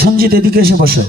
সঞ্জিত এদিকে এসে বসো,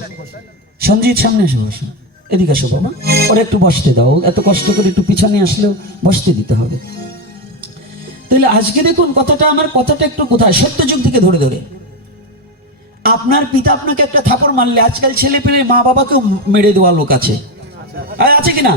সঞ্জিত সামনে এসে বসো, এদিকে এসো বাবা, ওরা একটু বসতে দাও, এত কষ্ট করে একটু পিছনে আসলেও বসতে দিতে হবে। তাহলে আজকে দেখুন কথাটা, আমার কথাটা একটু কোথায়, সত্যযুগ থেকে ধরে ধরে। আপনার পিতা আপনাকে একটা থাপড় মারলে আজকাল ছেলে পেলে মা বাবাকেও মেরে দেওয়া লোক আছে, আছে কিনা?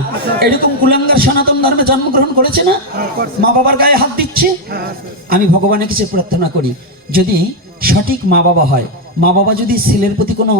এরকম কুলাঙ্গার সনাতন ধর্মে জন্মগ্রহণ করেছে না? মা বাবার গায়ে হাত দিচ্ছে। আমি ভগবানের কাছে প্রার্থনা করি, যদি সঠিক মা বাবা হয়, মা বাবা যদি ছেলের প্রতি কোনো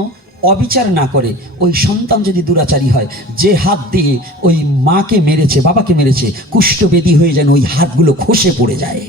অবিচার না করে, ওই সন্তান যদি দুরাচারী হয়, যে হাত দিয়ে ওই মাকে মেরেছে বাবাকে মেরেছে, কুষ্ঠবেদী হয়ে যেন ওই হাতগুলো খসে পড়ে যায়।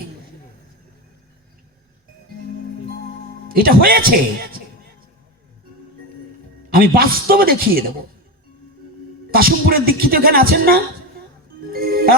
এটা হয়েছে, আমি বাস্তবে দেখিয়ে দেব। কাশিমপুরের দীক্ষিত এখানে আছেন না?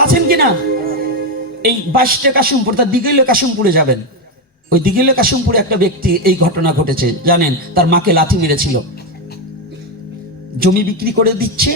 আছেন কিনা? এই 22 কাশিমপুর, তার দিঘিলে কাশিমপুরে যাবেন, ওই দিঘিলে কাশিমপুরে একটা ব্যক্তি এই ঘটনা ঘটেছে জানেন, তার মাকে লাথি মেরেছিল। জমি বিক্রি করে দিচ্ছে,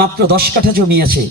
মাত্র 10 কাঠা জমি আছে,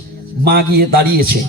মা গিয়ে দাঁড়িয়েছে,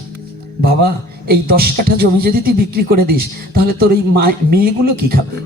বাবা এই 10 কাঠা জমি যদি তুই বিক্রি করে দিস তাহলে তোর এই মেয়েগুলো কি খাবে?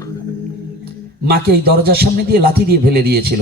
মাকে এই দরজার সামনে দিয়ে লাথি দিয়ে ফেলে দিয়েছিল।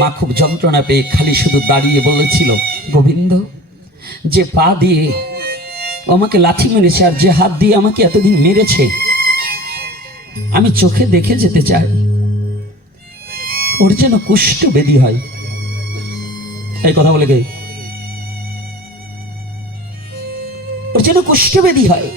মা খুব যন্ত্রণা পেয়ে খালি শুধু দাঁড়িয়ে বলেছিল, গোবিন্দ, যে পা দিয়ে ও আমাকে লাথি মেরেছে, আর যে হাত দিয়ে আমাকে এতদিন মেরেছে আমি চোখে দেখে যেতে চাই। ওর যেন কুষ্ঠ বেদি হয়। এই কথা বলে কে? ওর যেন কুষ্ঠ বেদি হয়।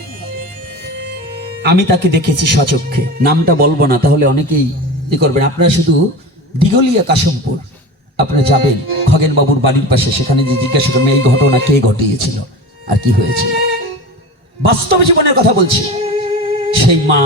আমি তাকে দেখেছি সচক্ষে, নামটা বলবো না, তাহলে অনেকেই ই করবেন। আপনারা শুধু দিঘলিয়া কাশিমপুর আপনারা যাবেন, খগেন বাবুর বাড়ির পাশে, সেখানে যে জিজ্ঞাসা করবেন এই ঘটনা কে ঘটিয়েছিল আর কি হয়েছিল। বাস্তব জীবনের কথা বলছি। সেই মা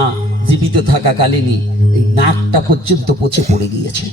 জীবিত থাকাকালীনই এই নাকটা পর্যন্ত পচে পড়ে গিয়েছে।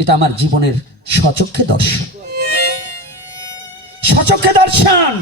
এটা আমার জীবনের সচক্ষে দর্শন, সচক্ষে দর্শন।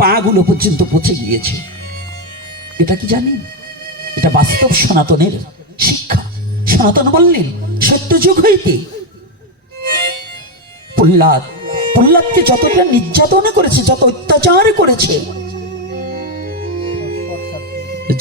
পা গুলো পর্যন্ত পচে গিয়েছে। এটা কি জানেন? এটা বাস্তব সনাতনের শিক্ষা। সনাতন বললেন সত্যযুগ হইতে প্রহ্লাদকে যতটা নির্যাতন করেছে, যত অত্যাচার করেছে,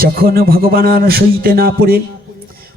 যখন ভগবান আর সইতে না পড়ে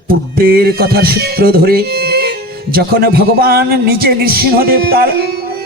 পূর্বের কথার সূত্র ধরে যখন ভগবান নিজে নৃসিংহদেব তার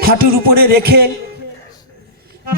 হাঁটুর উপরে রেখে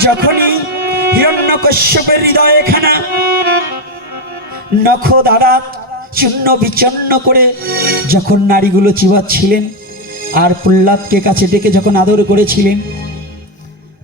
যখনই হিরণ্যকশ্যপের হৃদয়খানা নখ দ্বারা চূর্ণ বিচন্ন করে যখন নারীগুলো চিবাচ্ছিলেন আর প্রহ্লাদকে কাছে ডেকে যখন আদর করেছিলেন,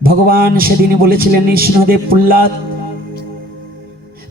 ভগবান সেদিনে বলেছিলেন, নৃসিংহদেব, প্রহ্লাদ,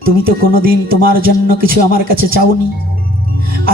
তুমি তো কোনোদিন তোমার জন্য কিছু আমার কাছে চাওনি,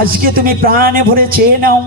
আজকে তুমি প্রাণে ভরে চেয়ে নাও,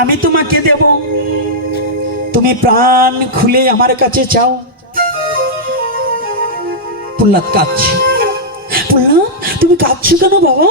আমি তোমাকে দেব, তুমি প্রাণ খুলে আমার কাছে চাও। প্রহ্লাদ কাঁদছে। প্রহ্লাদ, তুমি কাঁদছো কেন বাবা?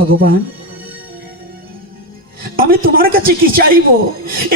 ভগবান, আমি তোমার কাছে কি চাইবো?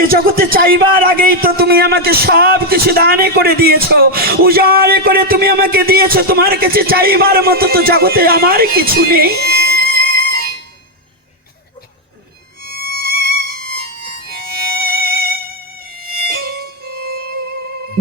এ জগতে চাইবার আগেই তো তুমি আমাকে সব কিছু দানে করে দিয়েছো, উজাড় করে তুমি আমাকে দিয়েছো। তোমার কাছে চাইবার মতো তো জগতে আমার কিছু নেই।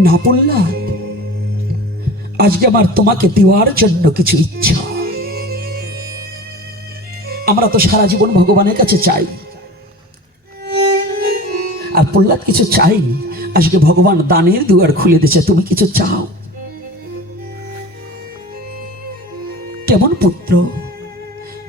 না প্রহ্লাদ, আজকে আমার তোমাকে দেওয়ার জন্য কিছু ইচ্ছা। আমরা তো সারা জীবন ভগবানের কাছে চাই, আর প্রহ্লাদ কিছু চাইনি। আজকে ভগবান দানের দুয়ার খুলে দিয়েছে, তুমি কিছু চাও। কেমন পুত্র!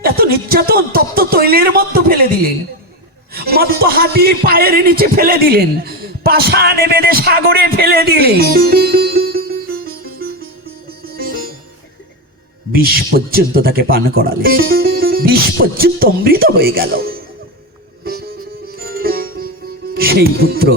এত নির্যাতন তপ্ত তৈলের মধ্যে ফেলে দিলেন, মত্ত হাতি পায়ের নিচে ফেলে দিলেন, পাষাণে বেঁধে সাগরে ফেলে দিলেন, বিষ পর্যন্ত তাকে পান করালেন, বিষ পর্যন্ত অমৃত হয়ে গেল। সেই পুত্র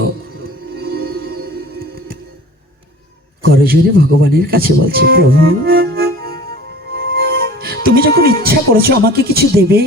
করজোরে ভগবানের কাছে বলছে, প্রভু, তুমি যখন ইচ্ছা করেছো আমাকে কিছু দেবে,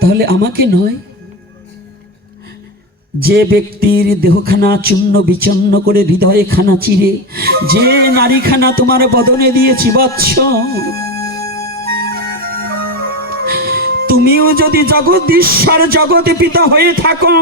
তাহলে আমাকে নয়, যে ব্যক্তির দেহখানা চূর্ণ বিচন্ন করে হৃদয়ে খানা চিরে যে নারীখানা তোমার বদনে দিয়েছি বৎস, তুমিও যদি জগদীশ্বর জগতে পিতা হয়ে থাকো,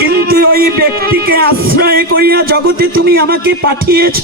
কিন্তু ওই ব্যক্তিকে আশ্রয় করিয়া জগতে তুমি আমাকে পাঠিয়েছ।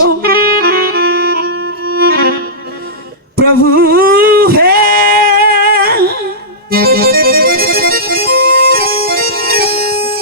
প্রভু হে,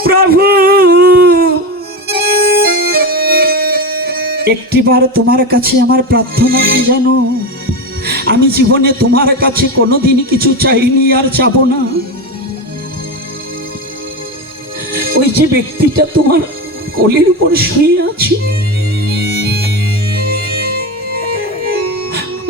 প্রভু, একটিবার তোমার কাছে আমার প্রার্থনা কি জানো? আমি জীবনে তোমার কাছে কোনোদিনই কিছু চাইনি, আর চাবো না। ওই যে ব্যক্তিটা তোমার কোলের উপর শুয়ে আছে,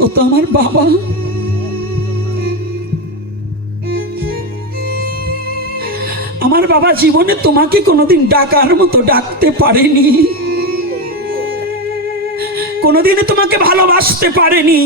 ও তো আমার বাবা। আমার বাবা জীবনে তোমাকে কোনোদিন ডাকার মতো ডাকতে পারেনি, কোনোদিন তোমাকে ভালোবাসতে পারেনি।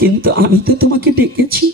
কিন্তু আমি তো তোমাকে ডেকেছি,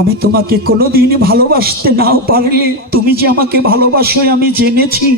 আমি তোমাকে কোনোদিন ভালোবাসতে নাও পারলে তুমি যে আমাকে ভালোবাসো আমি জেনেছি।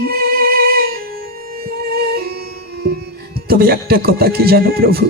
তবে একটা কথা কি জানো প্রভু,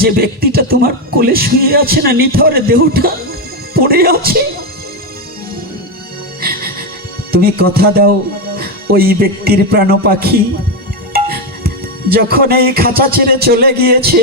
যে ব্যক্তিটা তোমার কোলে শুয়ে আছে না, নিথরে দেহটা পড়ে আছে, তুমি কথা দাও ওই ব্যক্তির প্রাণ পাখি যখন এই খাঁচা ছেড়ে চলে গিয়েছে,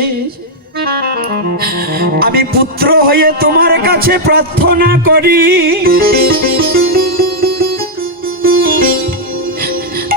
আমি পুত্র হয়ে তোমার কাছে প্রার্থনা করি,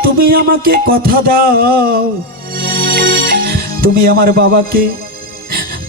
তুমি আমাকে কথা দাও, তুমি আমার বাবাকে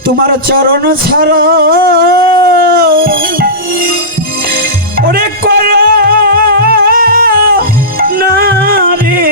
তোমার চরণ ছাড়া ওরে করো না রে।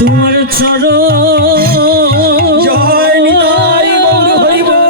তোমার চরণ জয় নিতাই গৌর হরি বল।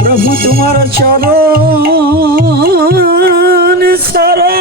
প্রভু তোমার চরণ ছাড়া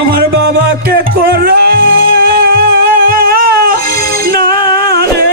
আমার বাবাকে করো না রে।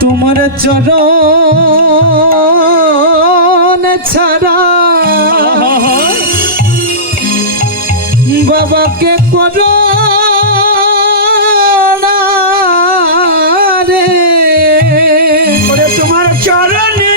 তোমার চরণ ছাড়া বাবাকে করো না রে। ওরে তোমার চরণে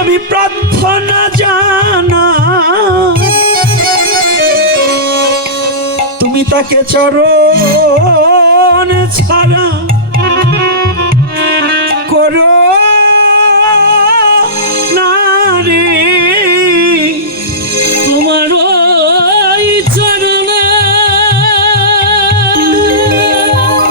আমি প্রার্থনা জানা, তুমি তাকে চরণ ছাড়া করো না রে। তোমার ওই চরণে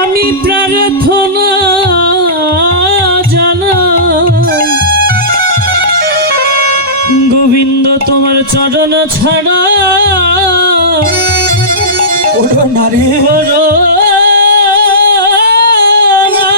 আমি প্রার্থনা জানাই, গোবিন্দ তোমার চরণ ছাড়া করো না রে। করো না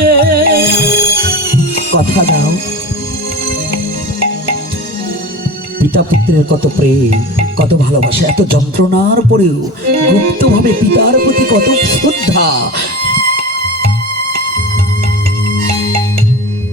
রে। কথা দাও, পিতা পুত্রের কত প্রেম, কত ভালোবাসা, এত যন্ত্রণার পরেও গুপ্তভাবে পিতার প্রতি কত শ্রদ্ধা।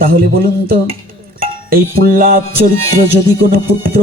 তাহলে বলুন তো, এই প্রহ্লাদ চরিত্র যদি কোনো পুত্র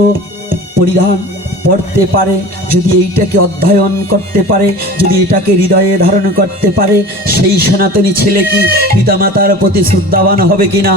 পরিধান পড়তে পারে, যদি এইটাকে অধ্যয়ন করতে পারে, যদি এটাকে হৃদয়ে ধারণ করতে পারে, সেই সনাতনী ছেলে কি পিতামাতার প্রতি শ্রদ্ধাবান হবে কিনা?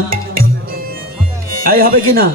এই হবে কিনা?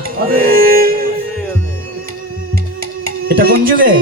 এটা কোন যুগে?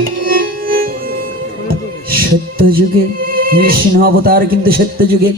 সত্য যুগে। নৃসিংহ অবতার কিন্তু সত্য যুগে,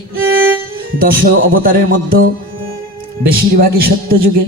10 অবতারের মধ্যে বেশিরভাগই সত্য যুগে।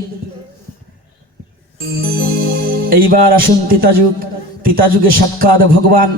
এইবার আসুন ত্রেতাযুগ। ত্রেতাযুগে সাক্ষাৎ ভগবান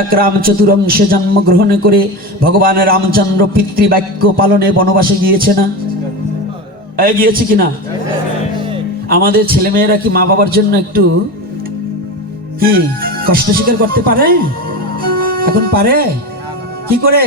এক রাম চতুরংশে জন্মগ্রহণ করে ভগবান রামচন্দ্র পিতৃবাক্য পালনে বনবাসে গিয়েছে না? গিয়েছে কিনা? আমাদের ছেলেমেয়েরা কি মা বাবার জন্য একটু কি কষ্ট স্বীকার করতে পারে? এখন পারে? কি করে?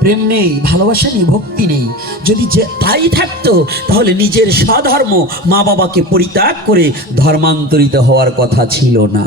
প্রেম নেই, ভালোবাসা নেই, ভক্তি নেই। যদি যে তাই থাকতো তাহলে নিজের স্বধর্ম মা বাবাকে পরিত্যাগ করে ধর্মান্তরিত হওয়ার কথা ছিল না।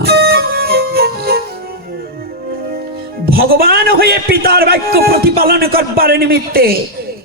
ভগবান হয়ে পিতার বাক্য প্রতিপালন করবার নিমিত্তে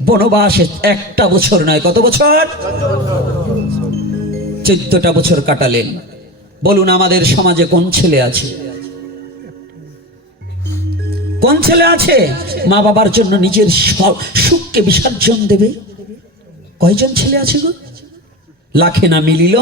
বনবাসে 1টা বছর নয়, কত বছর? 14টা বছর কাটালেন। বলুন আমাদের সমাজে কোন ছেলে আছে? কোন ছেলে আছে মা বাবার জন্য নিজের সুখকে বিসর্জন দেবে? কয়জন ছেলে আছে গো? লাখে না মিলিল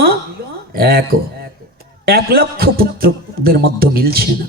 1 লক্ষ পুত্রদের মধ্যে মিলছে না।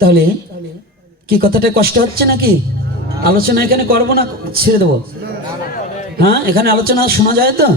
তাহলে কি কথাটা কষ্ট হচ্ছে নাকি? আলোচনা এখানে করবো না, ছেড়ে দেবো? হ্যাঁ, এখানে আলোচনা শোনা যায় তো?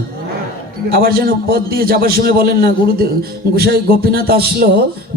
আবার যেন পথ দিয়ে যাবার সময় বলেন না গুরুদেব গোসাই গোপীনাথ আসলো,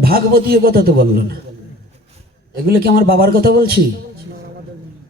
ভাগবতীয় কথা তো বললো না। এগুলো কি আমার বাবার কথা বলছি?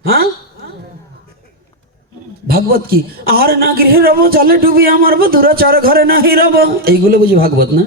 হ্যাঁ, ভাগবত কি? আর না গৃহে রব জলে ডুবিয়া মারবো, দুরাচার ঘরে না হিরব, এইগুলো বুঝি ভাগবত না?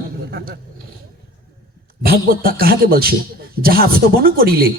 ভাগবত কাহাকে বলছে? যাহা শ্রবণ করিলে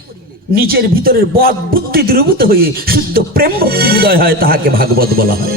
নিজের ভিতরের বদ বুদ্ধি দ্রবীভূত হয়ে শুদ্ধ প্রেম ভক্তি হৃদয় হয়, তাহাকে ভাগবত বলা হয়।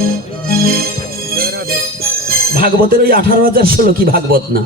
ভাগবতের ওই 18,000 শ্লোকী ভাগবত না।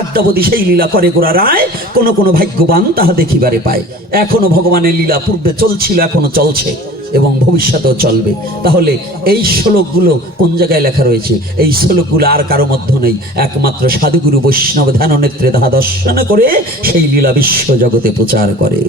আদ্যাবধি সেই লীলা করে গোরা রায়, কোন কোন ভাগ্যবান তাহা দেখিবারে পায়। এখনো ভগবানের লীলা পূর্বে চলছিল, এখনো চলছে এবং ভবিষ্যতেও চলবে। তাহলে এই শ্লোকগুলো কোন জায়গায় লেখা রয়েছে? এই শ্লোকগুলো আর কারো মধ্যে নেই, একমাত্র সাধুগুরু বৈষ্ণব ধ্যান নেত্রে তাহা দর্শন করে সেই লীলা বিশ্ব জগতে প্রচার করে।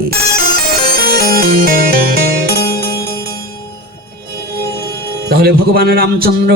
তাহলে ভগবান রামচন্দ্র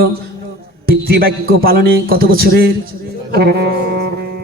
পিতৃবাক্য পালনে কত বছরের?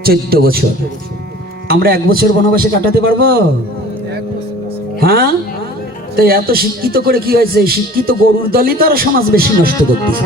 14 বছর। আমরা 1 বছর বনবাসে কাটাতে পারবো? হ্যাঁ, তো এত শিক্ষিত করে কি হয়েছে? শিক্ষিত গরুর দলই তো আর সমাজ বেশি নষ্ট করতেছে।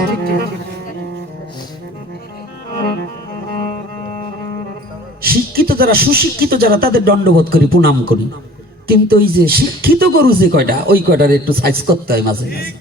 শিক্ষিত যারা, সুশিক্ষিত যারা, তাদের দণ্ডবোধ করি, প্রণাম করি, কিন্তু ওই যে শিক্ষিত গরু যে কয়টা, ওই কয়টার একটু সাইজ করতে হয় মাঝে মাঝে।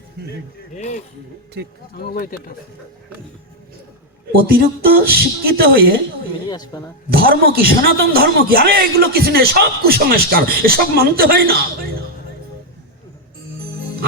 অতিরিক্ত শিক্ষিত হয়ে ধর্ম কি, সনাতন ধর্ম কি, আরে এগুলো কিছু নেই, সব কুসংস্কার, এসব মানতে হয় না।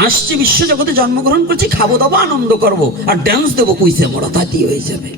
আসছি বিশ্ব জগতে, জন্মগ্রহণ করছি, খাবো দাবো, আনন্দ করবো, আর ড্যান্স দেবো, কুইসে মোড়া, তাতেই হয়ে যাবে।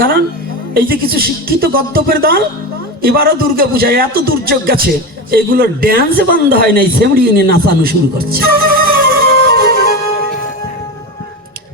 কারণ এই যে কিছু শিক্ষিত গদ্যপের দল এবারও দুর্গা পূজায় এত দুর্যোগ গেছে, এগুলো ড্যান্স বন্ধ হয় নাই, সেমড়িয়ে নিয়ে নাচানো শুরু করছে।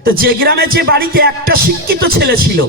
তো যে গ্রামে, যে বাড়িতে একটা শিক্ষিত ছেলে ছিল,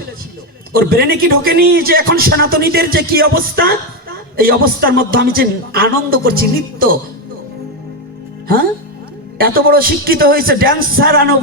ওর ব্রেনে কি ঢোকেনি যে এখন সনাতনীদের যে কি অবস্থা, এই অবস্থার মধ্যে আমি যে আনন্দ করছি, নৃত্য, হ্যাঁ, এত বড় শিক্ষিত হয়েছে, ড্যান্স ছাড়ানো,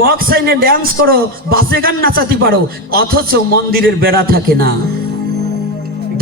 বক্স আইনে ড্যান্স করো, বাসে গান নাচাতে পারো, অথচ মন্দিরের বেড়া থাকে না,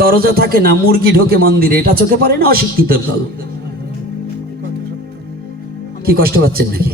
দরজা থাকে না, মুরগি ঢোকে মন্দিরে, এটা চোখে পড়ে না? অশিক্ষিত দল। কি কষ্ট পাচ্ছেন নাকি?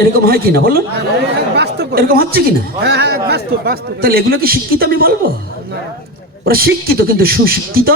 এরকম হয় কিনা বলুন? এরকম হচ্ছে কিনা? তাহলে এগুলো কি শিক্ষিত আমি বলবো? ওরা শিক্ষিত কিন্তু সুশিক্ষিত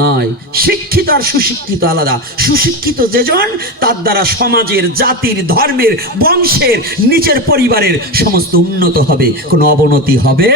নয়। শিক্ষিত আর সুশিক্ষিত আলাদা। সুশিক্ষিত যেজন, তার দ্বারা সমাজের, জাতির, ধর্মের, বংশের, নিজের পরিবারের সমস্ত উন্নত হবে, কোনো অবনতি হবে।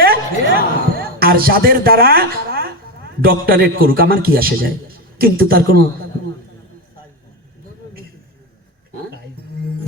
আর যাদের দ্বারা ডক্টরেট করুক, আমার কি আসে যায়, কিন্তু তার কোনো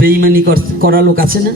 বেঈমানি করা লোক আছে না,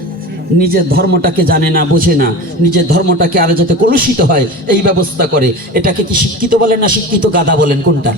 নিজের ধর্মটাকে জানে না, বোঝে না, নিজের ধর্মটাকে আরো যাতে কলুষিত হয় এই ব্যবস্থা করে, এটাকে কি শিক্ষিত বলেন না শিক্ষিত গাধা বলেন? কোনটা?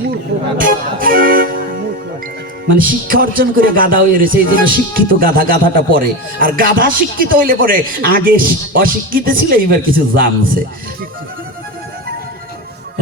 মানে শিক্ষা অর্জন করে গাধা হয়ে রয়েছে, এই জন্য শিক্ষিত গাধা, গাধাটা পরে। আর গাধা শিক্ষিত হইলে পরে আগে অশিক্ষিত ছিল, এইবার কিছু জানছে।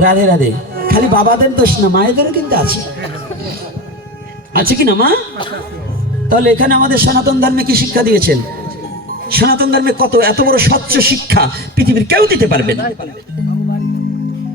রাধে রাধে। খালি বাবাদের দোষ না, মায়েদেরও কিন্তু আছে, আছে কিনা মা? তাহলে এখানে আমাদের সনাতন ধর্মে কি শিক্ষা দিয়েছেন? সনাতন ধর্মে কত এত বড় স্বচ্ছ শিক্ষা পৃথিবীর কেউ দিতে পারবে না,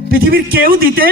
পৃথিবীর কেউ দিতে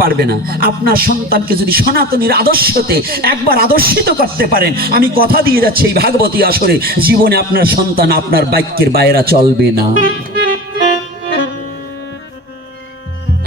পারবে না। আপনার সন্তানকে যদি সনাতনীর আদর্শতে একবার আদর্শিত করতে পারেন, আমি কথা দিয়ে যাচ্ছি এই ভাগবতী আসরে জীবনে আপনার সন্তান আপনার বাক্যের বাইরে চলবে না।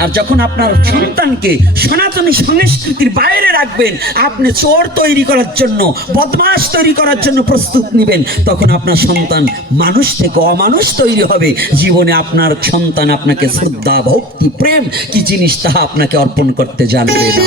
আর যখন আপনার সন্তানকে সনাতনী সংস্কৃতির বাইরে রাখবেন, আপনি চোর তৈরি করার জন্য, বদমাশ তৈরি করার জন্য প্রস্তুত নেবেন, তখন আপনার সন্তান মানুষ থেকে অমানুষ তৈরি হবে। জীবনে আপনার সন্তান আপনাকে শ্রদ্ধা, ভক্তি, প্রেম কি জিনিস তাহা আপনাকে অর্পণ করতে জানবে না।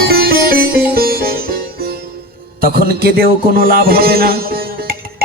তখন কেঁদেও কোনো লাভ হবে না,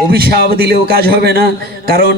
অভিশাপ দিলেও কাজ হবে না। কারণ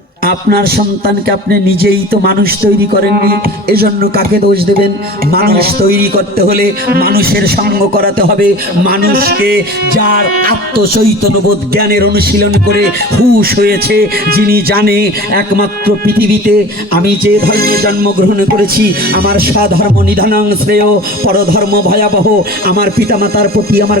আপনার সন্তানকে আপনি নিজেই তো মানুষ তৈরি করেননি, এজন্য কাকে দোষ দেবেন? মানুষ তৈরি করতে হলে মানুষের সঙ্গ করাতে হবে, মানুষকে যার আত্মচৈতন্যবোধ জ্ঞানের অনুশীলন করে হুঁশ হয়েছে, যিনি জানে একমাত্র পৃথিবীতে আমি যে ধর্মে জন্মগ্রহণ করেছি, আমার স্বধর্ম নিধনাং শ্রেয়, পরধর্ম ভয়াবহ, আমার পিতামাতার প্রতি আমার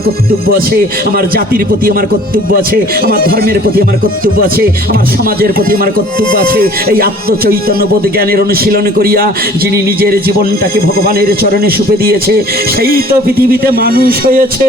কর্তব্য আছে, আমার জাতির প্রতি আমার কর্তব্য আছে, আমার ধর্মের প্রতি আমার কর্তব্য আছে, আমার সমাজের প্রতি আমার কর্তব্য আছে। এই আত্মচৈতন্যবোধ জ্ঞানের অনুশীলন করিয়া যিনি নিজের জীবনটাকে ভগবানের চরণে সুপে দিয়েছে, সেই তো পৃথিবীতে মানুষ হয়েছে।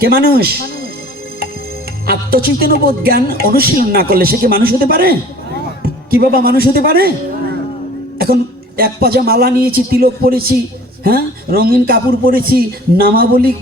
কে মানুষ? আত্মচৈতন্যবোধ জ্ঞান অনুশীলন না করলে সে কি মানুষ হতে পারে? কি বাবা মানুষ হতে পারে? এখন এক পাজা মালা নিয়েছি, তিলক পরেছি, হ্যাঁ, রঙিন কাপড় পরেছি, নামাবলী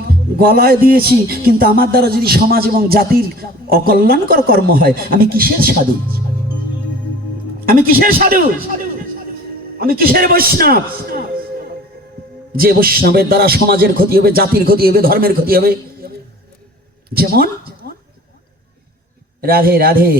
গলায় দিয়েছি, কিন্তু আমার দ্বারা যদি সমাজ এবং জাতির অকল্যাণকর কর্ম হয়, আমি কিসের সাধু? আমি কিসের সাধু? আমি কিসের বৈষ্ণব? যে বৈষ্ণবের দ্বারা সমাজের ক্ষতি হবে, জাতির ক্ষতি হবে, ধর্মের ক্ষতি হবে। যেমন রাধে রাধে,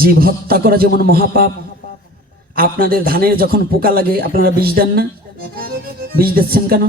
জীব হত্যা করা যেমন মহাপাপ, আপনাদের ধানের যখন পোকা লাগে আপনারা বিষ দেন না? বিষ দিচ্ছেন কেন?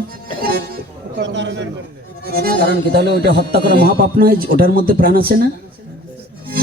কারণ কি? তাহলে ওইটা হত্যা করা মহাপাপ নয়? ওটার মধ্যে প্রাণ আছে না?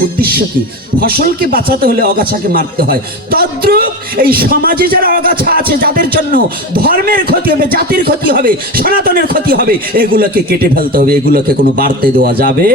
উদ্দেশ্য কি? ফসলকে বাঁচাতে হলে অগাছাকে মারতে হয়। তদ্রূপ এই সমাজে যারা অগাছা আছে, যাদের জন্য ধর্মের ক্ষতি হবে, জাতির ক্ষতি হবে, সনাতনের ক্ষতি হবে, এগুলোকে কেটে ফেলতে হবে। এগুলোকে কোনো বাড়তে দেওয়া যাবে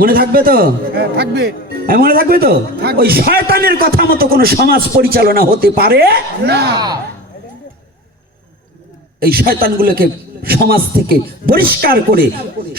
মনে থাকবে তো? থাকবে। মনে থাকবে তো? ওই শয়তানের কথা মতো কোনো সমাজ পরিচালনা হতে পারে না। এই শয়তানগুলোকে সমাজ থেকে পরিষ্কার করে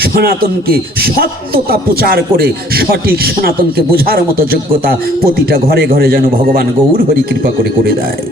সনাতনকে সত্যতা প্রচার করে সঠিক সনাতনকে বোঝার মতো যোগ্যতা প্রতিটা ঘরে ঘরে যেন ভগবান গৌর হরি কৃপা করে করে দেয়।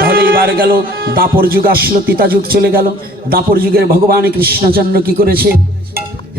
তাহলে এবার গেল দাপর যুগ, আসলো, তিতা যুগ চলে গেল। দাপর যুগের ভগবান কৃষ্ণচন্দ্র কি করেছে?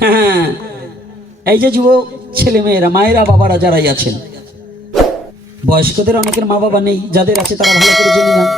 হ্যাঁ, এই যে যুবক ছেলে মেয়েরা, মায়েরা, বাবারা যারাই আছেন, বয়স্কদের অনেকের মা বাবা নেই, যাদের আছে তারা ভালো করে জেনে যান।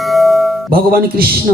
ভগবান কৃষ্ণ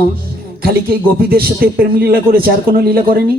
খালি কি গোপীদের সাথে প্রেম লীলা করেছে, আর কোনো লীলা করেনি?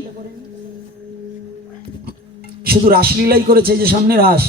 শুধু রাসলীলাই করেছে। যে সামনে রাস,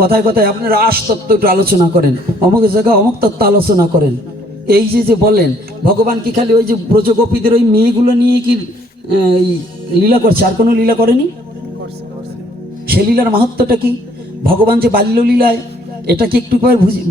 কথায় কথায় আপনি রাস তত্ত্ব একটু আলোচনা করেন, অমুক জায়গায় অমুক তত্ত্ব আলোচনা করেন, এই যে বলেন। ভগবান কি খালি ওই যে ব্রজ গোপীদের ওই মেয়েগুলো নিয়ে কি লীলা করছে, আর কোনো লীলা করেনি? সে লীলার মাহাত্ম্যটা কি? ভগবান যে বাল্য লীলায়, এটা কি একটু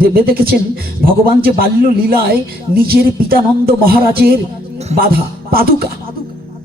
ভেবে দেখেছেন? ভগবান যে বাল্য লীলায় নিজের পিতানন্দ মহারাজের বাধা পাদুকা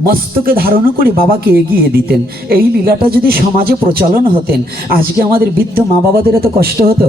মস্তকে ধারণ করে বাবাকে এগিয়ে দিতেন। এই লীলাটা যদি সমাজে প্রচলন হতেন, আজকে আমাদের বৃদ্ধ মা বাবাদের এত কষ্ট হতো?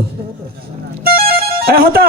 হতো?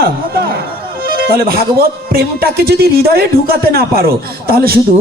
তাহলে ভাগবত প্রেমটাকে যদি হৃদয়ে ঢুকাতে না পারো, তাহলে শুধু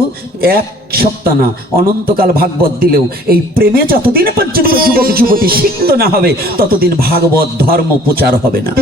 এক সপ্তাহ না, অনন্তকাল ভাগবত দিলেও এই প্রেমে যতদিন পর্যন্ত যুবক যুবতী সিক্ত না হবে, ততদিন ভাগবত ধর্ম প্রচার হবে না।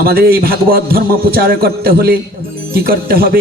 আমাদের এই ভাগবত ধর্ম প্রচার করতে হলে কি করতে হবে?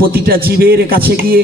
প্রতিটা জীবের কাছে গিয়ে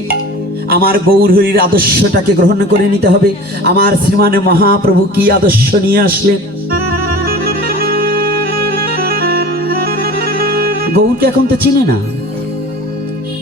আমার গৌর হরির আদর্শটাকে গ্রহণ করে নিতে হবে। আমার শ্রীমান মহাপ্রভু কি আদর্শ নিয়ে আসলেন? গৌরকে এখন তো চিনে না,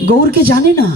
গৌরকে জানে না।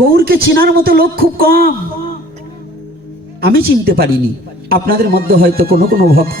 গৌরকে চেনার মতো লোক খুব কম। আমি চিনতে পারিনি, আপনাদের মধ্যে হয়তো কোনো কোনো ভক্ত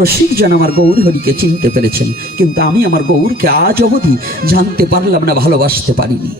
রসিকজন আমার গৌর হরিকে চিনতে পেরেছেন, কিন্তু আমি আমার গৌরকে আজ অবধি জানতে পারলাম না, ভালোবাসতে পারিনি।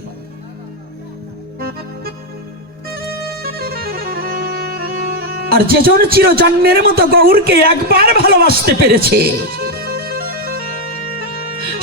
আর যেজন চির জন্মের মতো গৌরকে একবার ভালোবাসতে পেরেছে,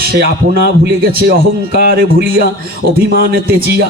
সে আপনা ভুলে গেছে অহংকার ভুলিয়া, অভিমান তেজিয়া।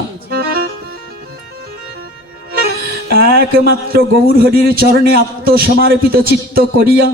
একমাত্র গৌর হরির চরণে আত্মসমর্পিত চিত্ত করিয়া,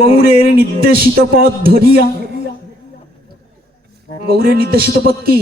গৌরের নির্দেশিত পথ ধরিয়া। গৌরের নির্দেশিত পথ কি?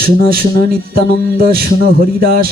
শুনো শুনো নিত্যানন্দ, শুনো হরিদাস,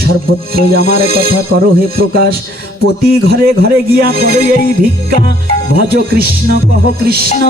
সর্বত্রই আমার কথা করো হে প্রকাশ। প্রতি ঘরে ঘরে গিয়া করো এই ভিক্ষা, ভজ কৃষ্ণ কহ কৃষ্ণ,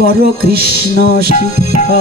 করো কৃষ্ণ শিক্ষা।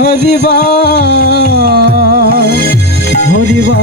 হরিবা হরিবা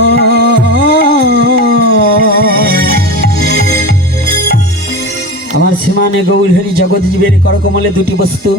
আমার শ্রীমানে গৌর হরি জগৎ জীবের করকমলে দুটি বস্তু,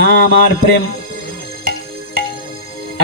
নাম আর প্রেম।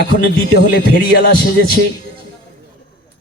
এখন দিতে হলে ফেরিয়ালা সেজেছে,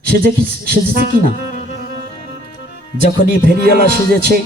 সেজেছে কি না? যখনই ফেরিয়ালা সেজেছে,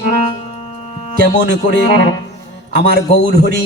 কেমন করে আমার গৌর হরি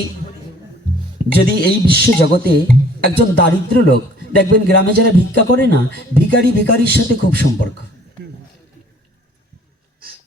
যদি এই বিশ্ব জগতে একজন দারিদ্র লোক, দেখবেন গ্রামে যারা ভিক্ষা করে না, ভিখারির সাথে খুব সম্পর্ক।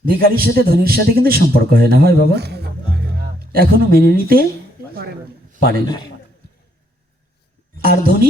ভিখারির সাথে ধনীর সাথে কিন্তু সম্পর্ক হয় না, হয় বাবা? এখনো মেনে নিতে পারে না। আর ধনী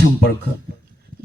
সম্পর্ক।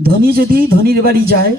ধনী যদি ধনীর বাড়ি যায়,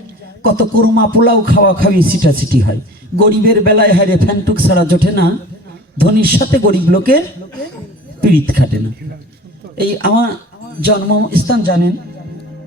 কত কোরমা পোলাও খাওয়া খাওয়ি ছিটাছিটি হয়। গরিবের বেলায় হারে ফ্যানটুক ছাড়া জোটে না, ধনীর সাথে গরিব লোকের পীড়িত খাটে না। এই আমার জন্মস্থান জানেন,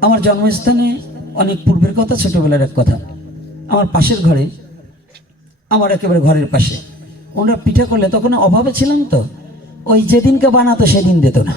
আমার জন্মস্থানে অনেক পূর্বের কথা, ছোটবেলার এক কথা। আমার পাশের ঘরে, আমার একেবারে ঘরের পাশে ওনারা পিঠা করলে তখন অভাবে ছিলাম তো, ওই যেদিনকে বানাতো সেদিন দিত না,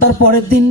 তার পরের দিন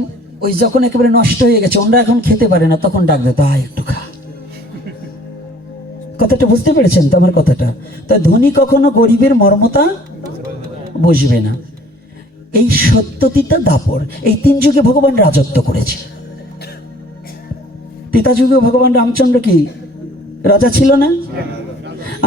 ওই যখন একেবারে নষ্ট হয়ে গেছে ওনারা এখন খেতে পারে না, তখন ডাক দিত আয় একটু খা। কথাটা বুঝতে পেরেছেন তো আমার কথাটা? তাই ধনী কখনো গরিবের মর্মতা বুঝবে না। এই সত্যতিতা দাপর, এই 3 যুগে ভগবান রাজত্ব করেছে। তিতা যুগে ভগবান রামচন্দ্র কি রাজা ছিল না?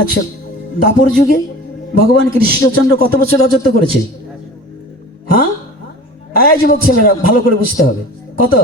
আচ্ছা, দাপর যুগে ভগবান কৃষ্ণচন্দ্র কত বছর রাজত্ব করেছে? হ্যাঁ, যুবক ছেলেরা ভালো করে বুঝতে হবে, কত?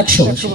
100 বছর।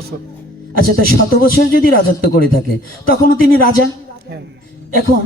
আচ্ছা, তাই 100 বছর যদি রাজত্ব করে থাকে তখনও তিনি রাজা। এখন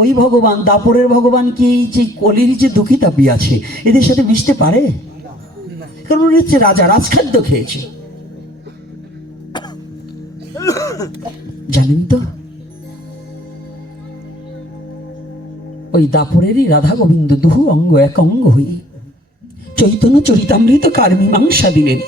ওই ভগবান, দাপরের ভগবান কি এই যে কলির যে দুঃখী তাপি আছে এদের সাথে মিশতে পারে? কারণ উনি হচ্ছে রাজা, রাজখাদ্য খেয়েছে। জানেন তো ওই দাপরেরই রাধা গোবিন্দ দুহু অঙ্গ এক অঙ্গ হয়ে চৈতন্য চরিতামৃত কার মীমাংসা দিলেন।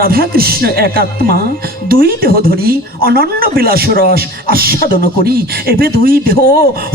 রাধা কৃষ্ণ এক আত্মা, 2 দেহ ধরি অনন্য বিলাস রস আস্বাদন করি, এবে 2 দেহ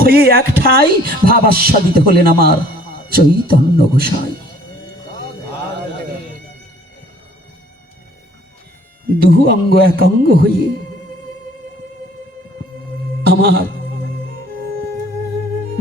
হয়ে এক ঠাই ভাব আস্বাদিত হলেন আমার চৈতন্য গোসাই। 2 অঙ্গ এক অঙ্গ হয়ে আমার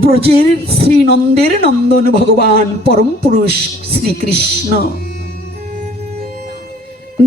ব্রজের শ্রী নন্দের নন্দন ভগবান পরম পুরুষ শ্রীকৃষ্ণ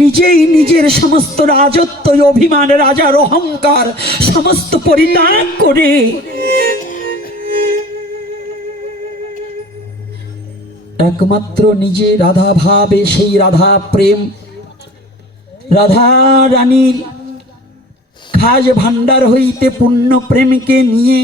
নিজেই নিজের সমস্ত রাজত্ব, অভিমান, রাজার অহংকার সমস্ত পরিত্যাগ করে একমাত্র নিজে রাধা ভাবে, সেই রাধা প্রেম, রাধা রানীর খাজ ভান্ডার হইতে পূর্ণ প্রেমকে নিয়ে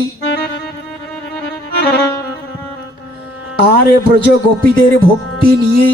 আর ব্রজ গোপীদের ভক্তি নিয়ে,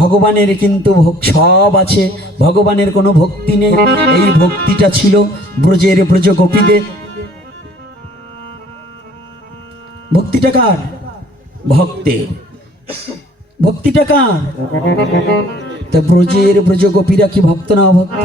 ভগবানের কিন্তু সব আছে, ভগবানের কোনো ভক্তি নেই। এই ভক্তিটা ছিল ব্রজের ব্রজ গোপীদের। ভক্তিটা কার? ভক্তের। ভক্তিটা কার? তা ব্রজের ব্রজ গোপীরা কি ভক্ত না অভক্ত?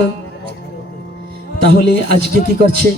তাহলে আজকে কি করছে?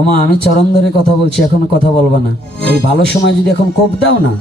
ওমা, আমি চরণ ধরে কথা বলছি, এখন কথা বলবা না। এই ভালো সময় যদি এখন কোপ দাও না,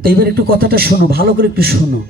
তো এবার একটু কথাটা শোনো, ভালো করে একটু শোনো।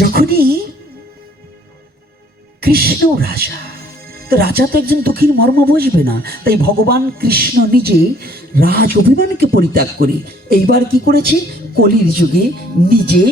যখনই কৃষ্ণ রাজা, তো রাজা তো একজন দুঃখীর মর্ম বুঝবে না, তাই ভগবান কৃষ্ণ নিজে রাজ অভিমানকে পরিত্যাগ করে এইবার কি করেছে? কলির যুগে নিজে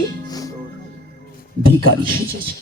ভিখারি সেজেছে।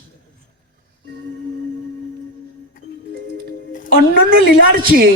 অন্যান্য লীলার চেয়ে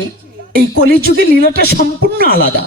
এই কলির যুগে লীলাটা সম্পূর্ণ আলাদা,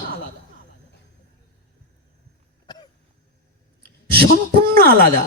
সম্পূর্ণ আলাদা।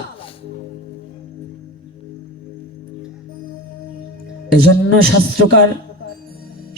এজন্য শাস্ত্রকার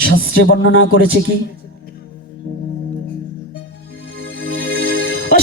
শাস্ত্রে বর্ণনা করেছে কি?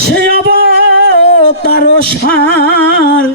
সে অবতার সার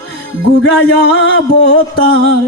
গুড়ায় অবতার,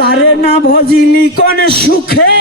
তারে না ভজিলি কোন সুখে,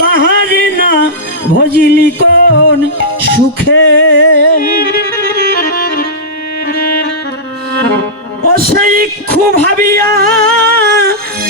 তাহারে না ভজিলি কোন সুখে। ও সেই খুব ভাবিয়া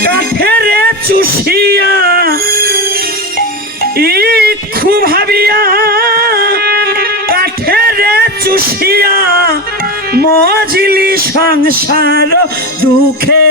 কাঠেরে চুষিয়া, ইক্ষু ভাবিয়া কাঠেরে চুষিয়া, মজিলি সংসার দুঃখে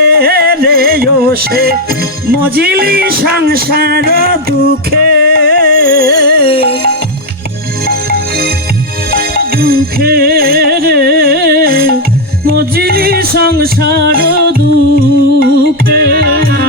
রে সে, মজিলি সংসার দুঃখে, দুঃখে রে মজিলি সংসার দুঃখে।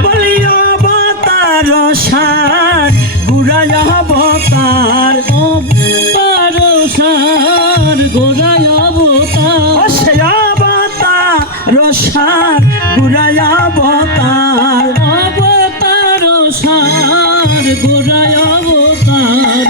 বলিয়া অবতার সার গুড়ায় অবতার, অবতার সার গুড়ায় অবতার, সে অবতার সার গুড়ায় অবতার, অবতার সার গুড়ায় অবতার,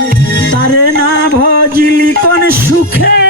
তারে না ভজিলি কোন সুখে,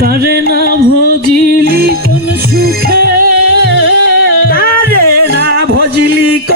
তারে না ভজিলি কোন সুখে,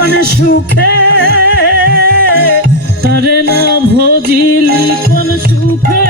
কোন সুখে, তারে না ভজিলি কোন সুখে,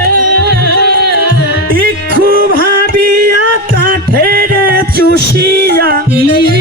ইক্ষু ভাবিয়া কাঠের চুষিয়া,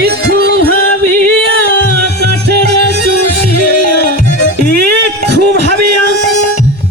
ইক্ষু ভাবিয়া কাঠের চুষিয়া, ইক্ষু ভাবিয়া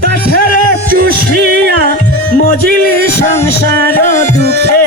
কাঠের চুষিয়া মজিলি সংসার দুঃখে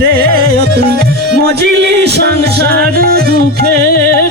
রে, ও তুই মজিলি সংসার দুঃখে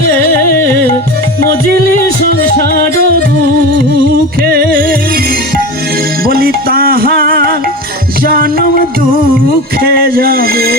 রে, মজিলি সংসার দুঃখে, বলি তাহার জন্ম দুঃখে যাবে,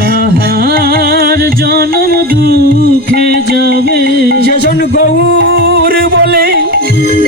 তাহার জন্ম দুঃখে যাবে, যেজন গৌর বলে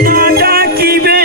না ডাকিবে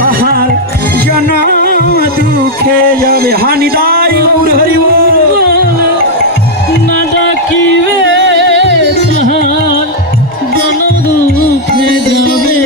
তাহার জন্ম দুঃখে যাবে। হানিদাই গৌর হরিব, না ডাকিবে তাহার জন্ম দুঃখে যাবে,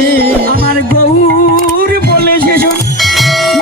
আমার গৌর বলে যেজন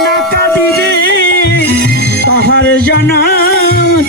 না কাঁদিবে তাহার জন্ম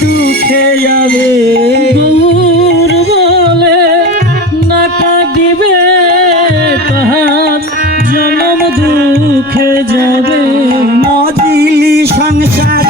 দুঃখে যাবে। গৌর বলে না কাঁদিবে তাহার জন্ম দুঃখে যাবে, মজিলি সংসার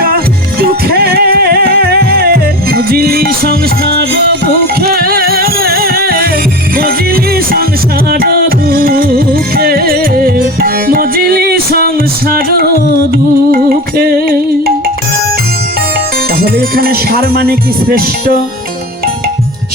দুঃখে, মজিলি সংসার দুঃখে, মজিলি সংসার দুঃখে, মজিলি সংসার দুঃখে। তাহলে এখানে সার মানে কি শ্রেষ্ঠ?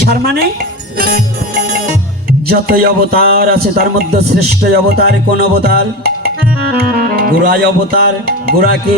সার মানে যতই অবতার আছে তার মধ্যে শ্রেষ্ঠ অবতার কোন অবতার? গোড়ায় অবতার। গোড়াকে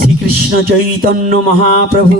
শ্রীকৃষ্ণ চৈতন্য মহাপ্রভু।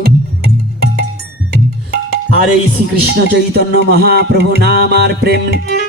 আর এই শ্রীকৃষ্ণ চৈতন্য মহাপ্রভু নাম আর প্রেম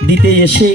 দিতে এসে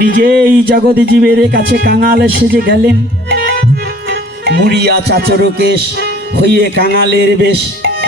নিজেই জগৎ জীবের কাছে কাঙাল সেজে গেলেন। মুড়িয়া চাচরকেশ হইয়ে কাঙালের বেশ,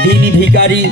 দিন ভিখারি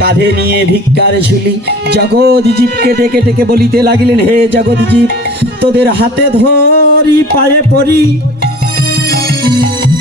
কাঁধে নিয়ে ভিক্ষার ঝুলি, জগৎ জীবকে ডেকে ডেকে বলিতে লাগিলেন, হে জগৎ জীব, তোদের হাতে ধরি পায়ে পড়ি,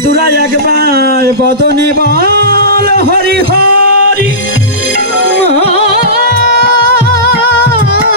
তোরা একবার বদনে বল হরি হরি।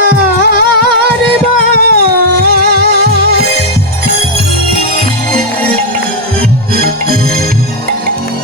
হরি বল।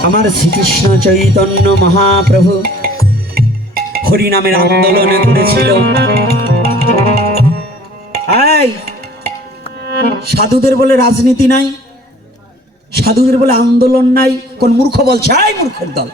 আমার শ্রীকৃষ্ণ চৈতন্য মহাপ্রভু হরিনামের আন্দোলন করেছিল। এই সাধুদের বলে রাজনীতি নাই, সাধুদের বলে আন্দোলন নাই, কোন মূর্খ বলছে? এই মূর্খের দল।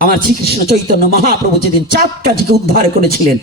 আমার শ্রীকৃষ্ণ চৈতন্য মহাপ্রভু যেদিন চাঁদ কাজীকে উদ্ধার করেছিলেন,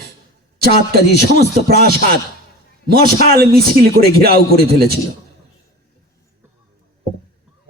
চাঁদ কাজী সমস্ত প্রাসাদ মশাল মিছিল করে ঘেরাও করে ফেলেছিল।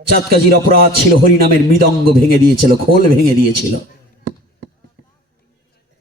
চাঁদ কাজীর অপরাধ ছিল হরিনামের মৃদঙ্গ ভেঙে দিয়েছিল, খোল ভেঙে দিয়েছিল।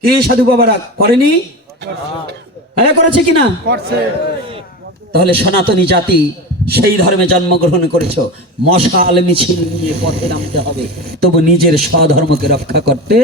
কি সাধু বাবারা করেনি? হ্যাঁ করেছে কিনা? তাহলে সনাতনী জাতি সেই ধর্মে জন্মগ্রহণ করেছো, মশাল মিছিল নিয়ে পথে নামতে হবে, তবু নিজের স্বধর্মকে রক্ষা করতে।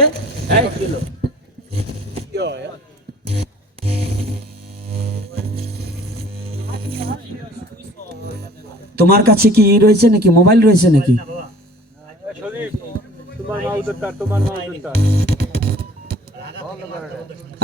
তোমার কাছে কি রয়েছে নাকি, মোবাইল রয়েছে নাকি?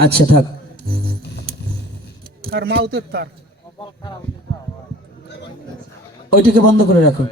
আচ্ছা থাক। ওইটাকে বন্ধ করে রাখো,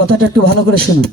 কথাটা একটু ভালো করে শুনুন।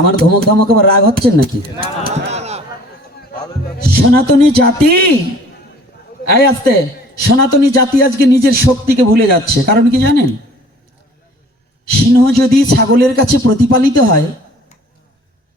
আমার ধমক ধমক আবার রাগ হচ্ছেন নাকি? সনাতনী জাতি, এই আস্তে, সনাতনী জাতি আজকে নিজের শক্তিকে ভুলে যাচ্ছে। কারণ কি জানেন? সিংহ যদি ছাগলের কাছে প্রতিপালিত হয়,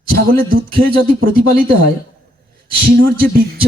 ছাগলের দুধ খেয়ে যদি প্রতিপালিত হয়, সিংহর যে বীর্য,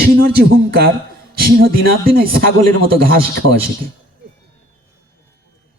সিংহর যে হুঙ্কার, সিংহ দিনাদিন ওই ছাগলের মতো ঘাস খাওয়া শেখে।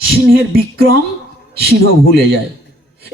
সিংহের বিক্রম সিংহ ভুলে যায়।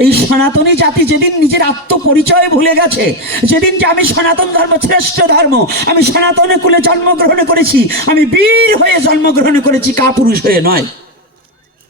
এই সনাতনী জাতি যেদিন নিজের আত্মপরিচয় ভুলে গেছে, যেদিন যে আমি সনাতন ধর্ম শ্রেষ্ঠ ধর্ম, আমি সনাতন কুলে জন্মগ্রহণ করেছি, আমি বীর হয়ে জন্মগ্রহণ করেছি, কাপুরুষ হয়ে নয়,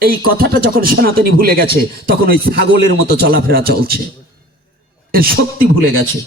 এই কথাটা যখন সনাতনী ভুলে গেছে, তখন ওই ছাগলের মতো চলাফেরা চলছে, এর শক্তি ভুলে গেছে।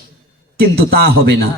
কিন্তু তা হবে না।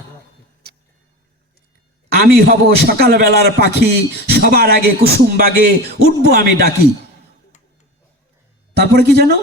আমি হব সকালবেলার পাখি, সবার আগে কুসুম বাগে উঠবো আমি ডাকি। তারপরে কি জানো?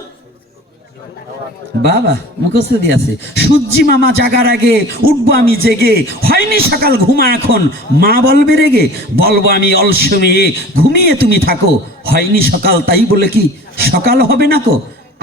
বাবা মুখস্থ দিয়েছে, সূর্যি মামা জাগার আগে উঠবো আমি জেগে, হয়নি সকাল ঘুমা এখন মা বলবে রেগে, বলবো আমি অলস মেয়ে ঘুমিয়ে তুমি থাকো, হয়নি সকাল তাই বলে কি সকাল হবে না কো,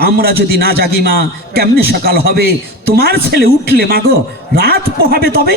আমরা যদি না জাগি মা কেমনে সকাল হবে, তোমার ছেলে উঠলে মাগো রাত পোহাবে তবে।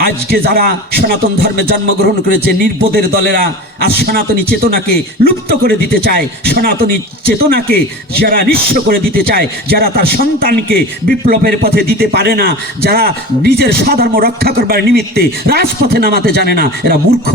আজকে যারা সনাতন ধর্মে জন্মগ্রহণ করেছে নির্বোধের দলেরা আর সনাতনী চেতনাকে লুপ্ত করে দিতে চায়, সনাতনী চেতনাকে যারা নিঃস্ব করে দিতে চায়, যারা তার সন্তানকে বিপ্লবের পথে দিতে পারে না, যারা নিজের স্বধর্ম রক্ষা করবার নিমিত্তে রাজপথে নামাতে জানে না, এরা মূর্খ,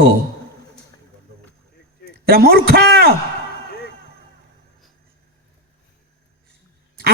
এরা মূর্খ।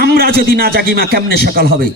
আমরা যদি না জাগি মা কেমনে সকাল হবে,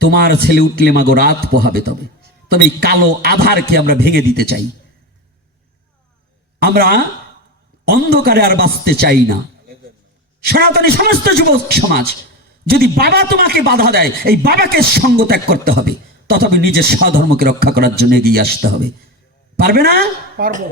তোমার ছেলে উঠলে মাগো রাত পোহাবে তবে। তবে এই কালো আধারকে আমরা ভেঙে দিতে চাই, আমরা অন্ধকারে আর বাঁচতে চাই না। সনাতনী সমস্ত যুবক সমাজ যদি বাবা তোমাকে বাধা দেয়, এই বাবাকে সঙ্গ ত্যাগ করতে হবে, তথাপি নিজের স্বধর্মকে রক্ষা করার জন্য এগিয়ে আসতে হবে। পারবে না? পারবো।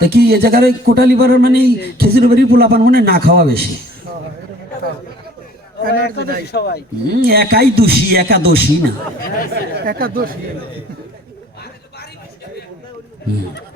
তা কি এ জায়গায় কোটালি বাড়ার মানে খেজুর বাড়ি পোলাপান মনে না খাওয়া বেশি, একাই দোষী একা দোষী না,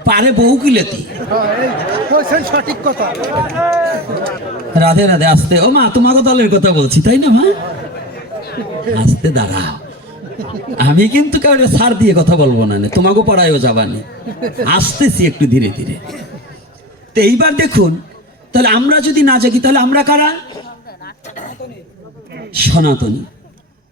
পারে বউ কিলেতি। সঠিক কথা। রাধে রাধে। আসতে, ও মা তোমাকে দলের কথা বলছি তাই না মা, আসতে দাঁড়াও, আমি কিন্তু কাউকে ছাড় দিয়ে কথা বলবো না, তোমাকে পড়ায়ও যাবানি, আসতেছি একটু ধীরে ধীরে। তো এইবার দেখুন, তাহলে আমরা যদি না জাগি তাহলে আমরা কারা? সনাতনী।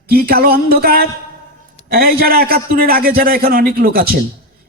কি কালো অন্ধকার? এই যারা ৭১-এর আগে যারা এখানে অনেক লোক আছেন,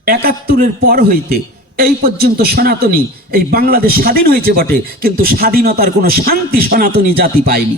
৭১-এর পর হইতে এই পর্যন্ত সনাতনী, এই বাংলাদেশ স্বাধীন হয়েছে বটে, কিন্তু স্বাধীনতার কোনো শান্তি সনাতনী জাতি পায়নি।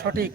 সঠিক।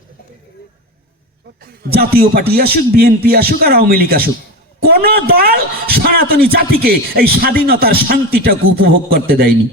জাতীয় পার্টি আসুক, বিএনপি আসুক আর আওয়ামী লীগ আসুক, কোন দল সনাতনী জাতিকে এই স্বাধীনতার শান্তিটাকে উপভোগ করতে দেয়নি।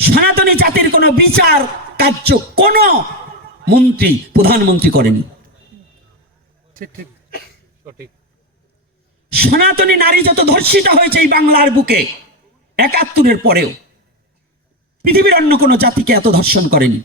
সনাতনী জাতির কোনো বিচার কার্য কোন মন্ত্রী প্রধানমন্ত্রী করেনি। সনাতনী নারী যত ধর্ষিত হয়েছে এই বাংলার বুকে ৭১-এর পরেও পৃথিবীর অন্য কোনো জাতিকে এত ধর্ষণ করেনি।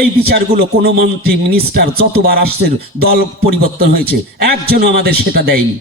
এই বিচারগুলো কোন মন্ত্রী মিনিস্টার যতবার আসছে, দল পরিবর্তন হয়েছে, একজনও আমাদের সেটা দেয়নি।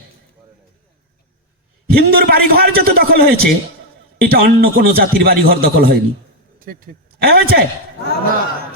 হিন্দুর বাড়িঘর যত দখল হয়েছে, এটা অন্য কোন জাতির বাড়িঘর দখল হয়নি। হয়েছে?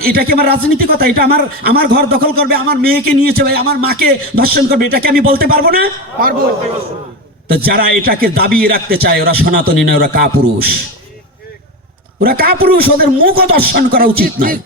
এটা কি আমার রাজনীতি কথা? এটা আমার ঘর দখল করবে, আমার মেয়েকে নিয়েছে ভাই, আমার মাকে ধর্ষণ করবে, এটাকে আমি বলতে পারবো না? পারবো। তো যারা এটাকে দাবিয়ে রাখতে চায় ওরা সনাতনী নয়, ওরা কাপুরুষ, ওরা কাপুরুষ। ওদের মুখও দর্শন করা উচিত নয়,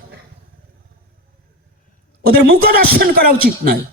ওদের মুখও দর্শন করা উচিত নয়।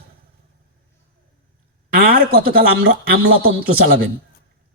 আর কতকাল আমরা আমলাতন্ত্র চালাবেন?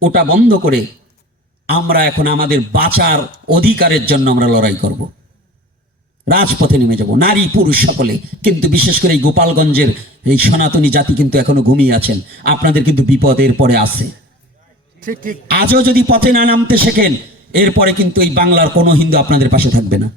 ওটা বন্ধ করে আমরা এখন আমাদের বাঁচার অধিকারের জন্য আমরা লড়াই করব, রাজপথে নেমে যাব, নারী পুরুষ সকলে। কিন্তু বিশেষ করে এই গোপালগঞ্জের এই সনাতনী জাতি কিন্তু এখনো ঘুমিয়ে আছেন, আপনাদের কিন্তু বিপদের পরে আছে। আজও যদি পথে না নামতে শেখেন, এরপরে কিন্তু এই বাংলার কোনো হিন্দু আপনাদের পাশে থাকবে না।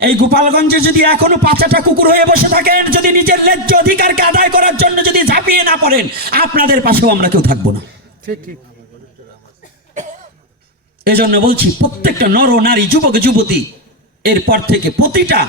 এই গোপালগঞ্জে যদি এখনো পাঁচাটা কুকুর হয়ে বসে থাকেন, যদি নিজের ন্যায্য অধিকারকে আদায় করার জন্য যদি ঝাঁপিয়ে না পড়েন, আপনাদের পাশেও আমরা কেউ থাকবো না। এজন্য বলছি, প্রত্যেকটা নর নারী, যুবক যুবতী, এরপর থেকে প্রতিটা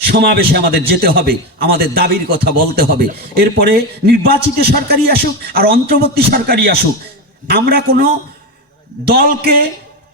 সমাবেশে আমাদের যেতে হবে, আমাদের দাবির কথা বলতে হবে। এরপরে নির্বাচিত সরকারই আসুক আর অন্তর্বর্তী সরকারই আসুক, আমরা কোনো দলকে,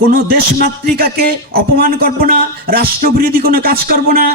কোনো দেশমাতৃকাকে অপমান করব না, রাষ্ট্রবিরোধী কোনো কাজ করব না,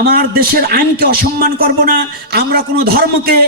আমার দেশের আইনকে অসম্মান করব না, আমরা কোনো ধর্মকে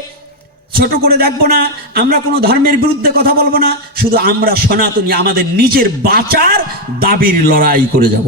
ছোট করে দেখব না, আমরা কোনো ধর্মের বিরুদ্ধে কথা বলবো না। শুধু আমরা সনাতনী আমাদের নিজের বাঁচার দাবির লড়াই করে যাব।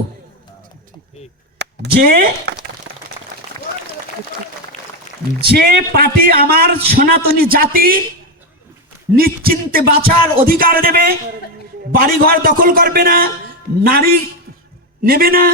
যে পার্টি আমার সনাতনী জাতি নিশ্চিন্তে বাঁচার অধিকার দেবে, বাড়িঘর দখল করবে না, নারী নেবে না,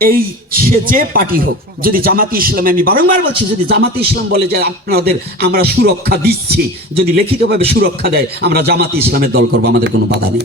এই সে যে পার্টি হোক, যদি জামাতি ইসলাম, আমি বারংবার বলছি, যদি জামাতি ইসলাম বলে যে আপনাদের আমরা সুরক্ষা দিচ্ছি, যদি লিখিতভাবে সুরক্ষা দেয়, আমরা জামাতি ইসলামের দল করবো, আমাদের কোনো বাধা নেই।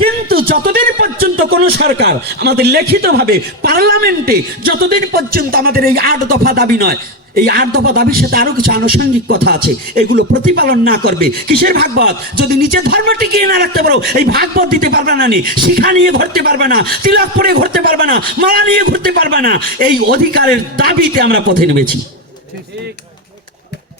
কিন্তু যতদিন পর্যন্ত কোন সরকার আমাদের লিখিতভাবে পার্লামেন্টে, যতদিন পর্যন্ত আমাদের এই ৮ দফা দাবি নয়, এই 8 দফা দাবির সাথে আরো কিছু আনুষঙ্গিক কথা আছে, এগুলো প্রতিপালন না করবে, কিসের ভাগবত? যদি নিজের ধর্ম টিকিয়ে না রাখতে পারো, এই ভাগবত দিতে পারবে না, শিখা নিয়ে ঘুরতে পারবে না, তিলক পরে ঘুরতে পারবে না, মালা নিয়ে ঘুরতে পারবে না। এই অধিকারের দাবিতে আমরা পথে নেমেছি।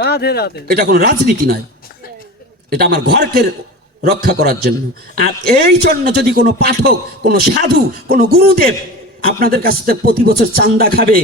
রাধে রাধে। এটা কোনো রাজনীতি নয়, এটা আমার ঘরকে রক্ষা করার জন্য। আর এই জন্য যদি কোনো পাঠক, কোনো সাধু, কোনো গুরুদেব আপনাদের কাছ থেকে প্রতি বছর চান্দা খাবে,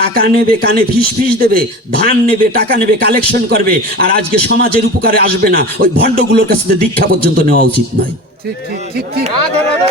টাকা নেবে, কানে ফিস ফিস দেবে, ধান নেবে, টাকা নেবে, কালেকশন করবে, আর আজকে সমাজের উপকারে আসবে না, ওই ভণ্ডগুলোর কাছ থেকে দীক্ষা পর্যন্ত নেওয়া উচিত নয়। ঠিক ঠিক ঠিক ঠিক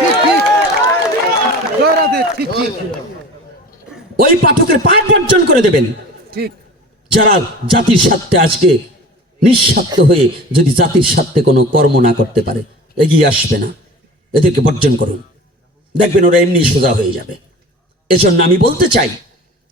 ঠিক ঠিক জয় রাধে। ঠিক ঠিক ওই পাঠকের পাঠ বর্জন করে দেবেন ঠিক। যারা জাতির স্বার্থে আজকে নিঃস্বার্থ হয়ে যদি জাতির স্বার্থে কোনো কর্ম না করতে পারে, এগিয়ে আসবে না, এদেরকে বর্জন করুন, দেখবেন ওরা এমনি সোজা হয়ে যাবে। এজন্য আমি বলতে চাই,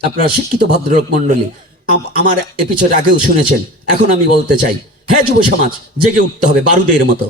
আপনারা শিক্ষিত ভদ্রলোক মণ্ডলী, আমার এপিসোড আগেও শুনেছেন, এখন আমি বলতে চাই, হ্যাঁ যুব সমাজ, জেগে উঠতে হবে বারুদের মতো,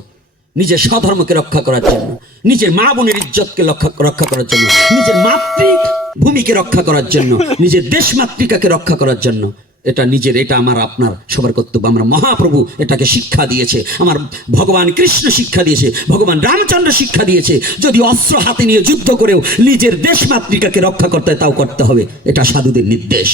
নিজের স্বধর্মকে রক্ষা করার জন্য, নিজের মা বোনের ইজ্জতকে রক্ষা করার জন্য, নিজের মাতৃভূমিকে রক্ষা করার জন্য, নিজের দেশ মাতৃকাকে রক্ষা করার জন্য। এটা নিজের, এটা আমার আপনার সবার কর্তব্য। আমরা মহাপ্রভু এটাকে শিক্ষা দিয়েছে, আমার ভগবান কৃষ্ণ শিক্ষা দিয়েছে, ভগবান রামচন্দ্র শিক্ষা দিয়েছে। যদি অস্ত্র হাতে নিয়ে যুদ্ধ করেও নিজের দেশ মাতৃকাকে রক্ষা করতে হয়, তাও করতে হবে। এটা সাধুদের নির্দেশ,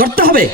করতে হবে।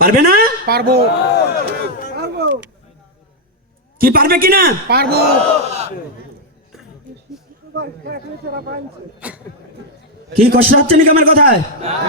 পারবে না? পারবো কি পারবে কিনা? পারবো। কি কষ্ট হচ্ছে নাকি আমার কথায়?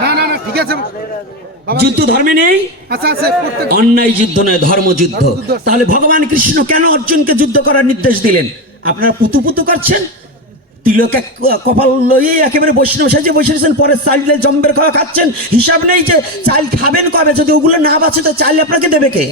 না না না ঠিক আছে বাবা। যুদ্ধ ধর্মে নেই, আচ্ছা আচ্ছা প্রত্যেক অন্যায় যুদ্ধ নয়, ধর্মযুদ্ধ। তাহলে ভগবান কৃষ্ণ কেন অর্জুনকে যুদ্ধ করার নির্দেশ দিলেন? আপনারা পুতু পুতু করছেন, তিলকে কপাল লইয়ে একেবারে বৈষ্ণব সাজে বসেছেন, পরে চাইলে জম্বের খাওয়া খাচ্ছেন, হিসাব নেই যে চাল খাবেন কবে, যদি ওগুলো না বাঁচে তো চাল আপনাকে দেবে কে?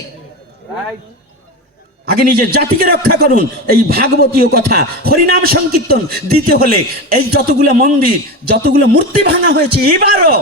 আগে নিজের জাতিকে রক্ষা করুন। এই ভাগবতীয় কথা, হরিনাম সংকীর্তন দিতে হলে এই যতগুলো মন্দির, যতগুলো মূর্তি ভাঙা হয়েছে, এবারও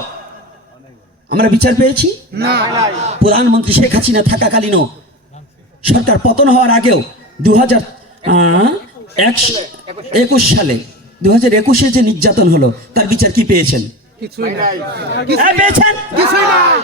আমরা বিচার পেয়েছি না। প্রধানমন্ত্রী শেখ হাসিনা থাকাকালীনও, সরকার পতন হওয়ার আগেও 2021 সালে 2021-এ যে নির্যাতন হলো, তার বিচার কি পেয়েছেন? কিছুই নাই। পেয়েছেন? কিছুই নাই।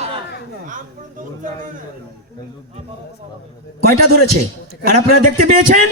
কয়টা ধরেছে? আর আপনারা দেখতে পেয়েছেন?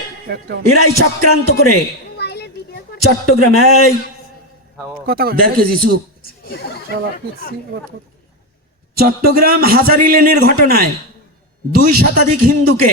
এরাই চক্রান্ত করে চট্টগ্রাম, এই কথা 1.5 কেজি চুপ, চট্টগ্রাম হাজারি লেনের ঘটনায় 2 শতাধিক হিন্দুকে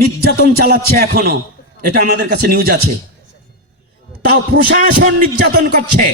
নির্যাতন চালাচ্ছে এখনো, এটা আমাদের কাছে নিউজ আছে। তাও প্রশাসন নির্যাতন করছে।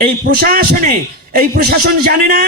এই প্রশাসন জানে না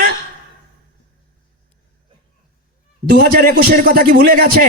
2021-এর কথা কি ভুলে গেছে?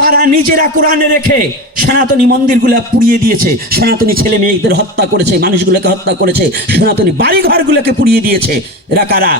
তারা নিজেরা কোরআনে রেখে সনাতনী মন্দিরগুলো পুড়িয়ে দিয়েছে, সনাতনী ছেলে মেয়েদের হত্যা করেছে, মানুষগুলোকে হত্যা করেছে, সনাতনী বাড়িঘরগুলোকে পুড়িয়ে দিয়েছে। এরা কারা?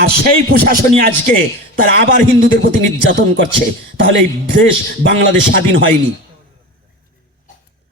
আর সেই প্রশাসনই আজকে তারা আবার হিন্দুদের প্রতি নির্যাতন করছে। তাহলে এই দেশ বাংলাদেশ স্বাধীন হয়নি।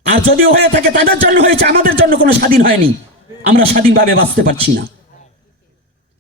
আর যদিও হয়ে থাকে তাদের জন্য হয়েছে, আমাদের জন্য কোনো স্বাধীন হয়নি। আমরা স্বাধীনভাবে বাঁচতে পারছি না।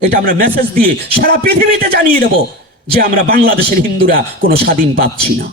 এটা আমরা মেসেজ দিয়ে সারা পৃথিবীতে জানিয়ে দেব যে আমরা বাংলাদেশের হিন্দুরা কোনো স্বাধীন পাচ্ছি না।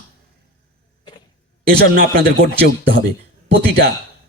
এজন্য আপনাদের গর্জে উঠতে হবে। প্রতিটা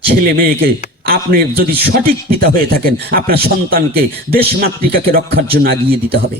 ছেলে মেয়েকে, আপনি যদি সঠিক পিতা হয়ে থাকেন, আপনার সন্তানকে দেশ মাতৃকাকে রক্ষার জন্য এগিয়ে দিতে হবে।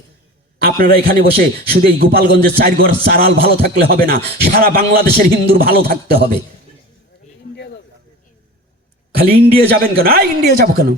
আপনারা এখানে বসে শুধু এই গোপালগঞ্জের 4 ঘর চারাল ভালো থাকলে হবে না, সারা বাংলাদেশের হিন্দুর ভালো থাকতে হবে। খালি ইন্ডিয়া যাবেন কেন? ইন্ডিয়া যাবো কেন?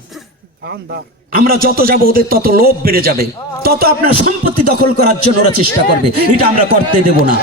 আমরা যত যাব ওদের তত লোভ বেড়ে যাবে, তত আপনার সম্পত্তি দখল করার জন্য ওরা চেষ্টা করবে। এটা আমরা করতে দেব না,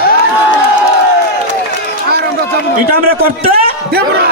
এটা আমরা করতে দেব না।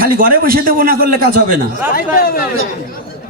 খালি ঘরে বসে দেবো না করলে কাজ হবে না,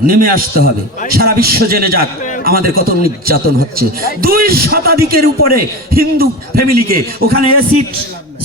নেমে আসতে হবে। সারা বিশ্ব জেনে যাক আমাদের কত নির্যাতন হচ্ছে। 2 শতাধিকের উপরে হিন্দু ফ্যামিলিকে ওখানে অ্যাসিড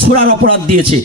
ছোড়ার অপরাধ দিয়েছে,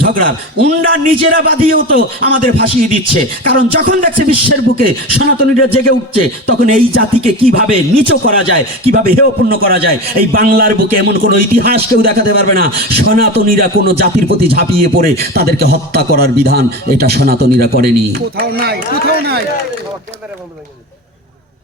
ঝগড়ার উন্ডা নিজেরা বাঁধিয়েও তো আমাদের ভাসিয়ে দিচ্ছে। কারণ যখন দেখছে বিশ্বের বুকে সনাতনীরা জেগে উঠছে, তখন এই জাতিকে কিভাবে নিচু করা যায়, কিভাবে হেয়পূর্ণ করা যায়। এই বাংলার বুকে এমন কোনো ইতিহাস কেউ দেখাতে পারবে না সনাতনীরা কোনো জাতির প্রতি ঝাঁপিয়ে পড়ে তাদেরকে হত্যা করার বিধান এটা সনাতনীরা করেনি। কোথাও নাই, কোথাও নাই।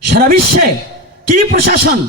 সারা বিশ্বে কি প্রশাসন,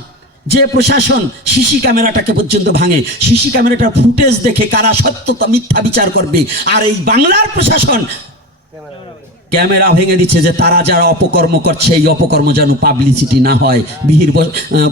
যে প্রশাসন সিসি ক্যামেরাটাকে পর্যন্ত ভাঙে, সিসি ক্যামেরাটার ফুটেজ দেখে কারা সত্যতা মিথ্যা বিচার করবে। আর এই বাংলার প্রশাসন ক্যামেরা ভেঙে দিচ্ছে যে তারা যারা অপকর্ম করছে এই অপকর্ম যেন পাবলিসিটি না হয়,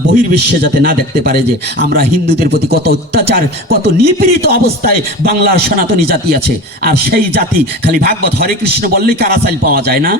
বহির্বিশ্বে যাতে না দেখতে পারে যে আমরা হিন্দুদের প্রতি কত অত্যাচার, কত নিপীড়িত অবস্থায় বাংলার সনাতনী জাতি আছে। আর সেই জাতি খালি ভাগবত হরে কৃষ্ণ বললেই কারাচাইল পাওয়া যায় না,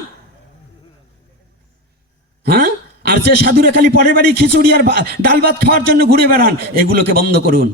হ্যাঁ? আর যে সাধুরে খালি পরের বাড়ি খিচুড়ি আর ডাল ভাত খাওয়ার জন্য ঘুরে বেড়ান, এগুলোকে বন্ধ করুন।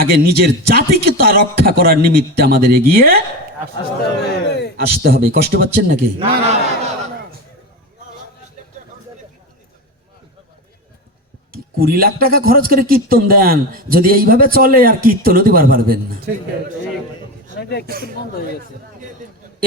আগে নিজের জাতিকে তা রক্ষা করার নিমিত্তে আমাদের এগিয়ে আসতে হবে। কষ্ট পাচ্ছেন নাকি? 20 লাখ টাকা খরচ করে কীর্তন দেন, যদি এইভাবে চলে আর কীর্তনও দিবার পারবেন না।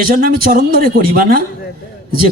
এজন্য আমি চরণ ধরে করিবা না যে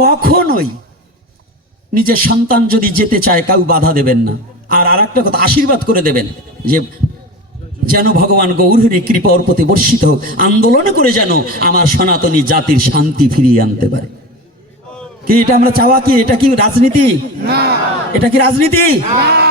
কখনোই নিজের সন্তান যদি যেতে চায় কাউ বাধা দেবেন না। আর আরেকটা কথা, আশীর্বাদ করে দেবেন যে যেন ভগবান গৌরহরি কৃপা ওর প্রতি বর্ষিত হোক, আন্দোলন করে যেন আমার সনাতনী জাতির শান্তি ফিরিয়ে আনতে পারে। কি এটা আমরা চাওয়া? কি এটা কি রাজনীতি? এটা কি রাজনীতি?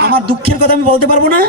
আমার দুঃখের কথা আমি বলতে পারবো না?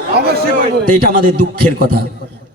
তো এটা আমাদের দুঃখের কথা।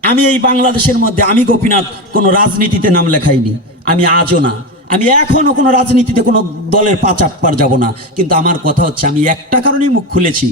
আমি এই বাংলাদেশের মধ্যে, আমি গোপীনাথ কোনো রাজনীতিতে নাম লেখাইনি, আমি আজও না, আমি এখনো কোনো রাজনীতিতে কোনো দলের পা চাটপার যাব না। কিন্তু আমার কথা হচ্ছে, আমি একটা কারণেই মুখ খুলেছি,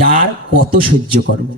যার কত সহ্য করব।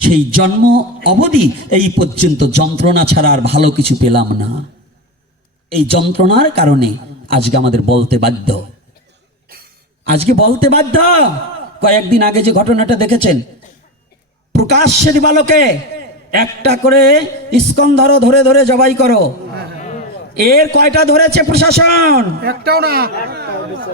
সেই জন্ম অবধি এই পর্যন্ত যন্ত্রণা ছাড়া আর ভালো কিছু পেলাম না। এই যন্ত্রণার কারণে আজকে আমাদের বলতে বাধ্য, আজকে বলতে বাধ্য। কয়েকদিন আগে যে ঘটনাটা দেখেছেন, প্রকাশ্যে দিবালোকে একটা করে ইস্কন ধরে ধরে জবাই করো, এর কয়টা ধরেছে প্রশাসন? একটাও না।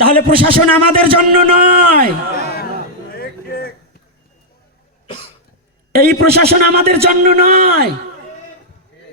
তাহলে প্রশাসন আমাদের জন্য নয়, এই প্রশাসন আমাদের জন্য নয়।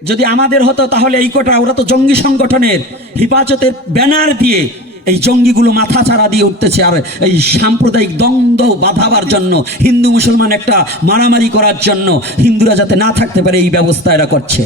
যদি আমাদের হতো তাহলে এই কোটা, ওরা তো জঙ্গি সংগঠনের হেফাজতের ব্যানার দিয়ে এই জঙ্গিগুলো মাথা চারা দিয়ে উঠতেছে, আর এই সাম্প্রদায়িক দ্বন্দ্ব বাঁধাবার জন্য, হিন্দু মুসলমান একটা মারামারি করার জন্য, হিন্দুরা যাতে না থাকতে পারে এই ব্যবস্থা এরা করছে।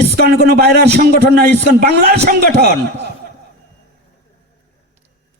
ইসকন কোনো বাইরের সংগঠন না, ইসকন বাংলার সংগঠন।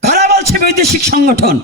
কারা বলছে বৈদেশিক সংগঠন?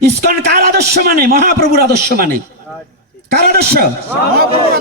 ইসকন কার আদর্শ মানে? মহাপ্রভুর আদর্শ মানে। কার আদর্শ?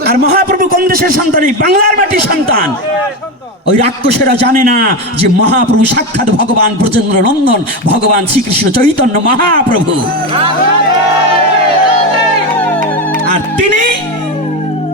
আর মহাপ্রভু কোন দেশের সন্তান? এই বাংলার মাটির সন্তান। ওই রাক্ষসেরা জানে না যে মহাপ্রভু সাক্ষাৎ ভগবান ব্রজেন্দ্র নন্দন, ভগবান শ্রীকৃষ্ণ চৈতন্য মহাপ্রভু। আর তিনি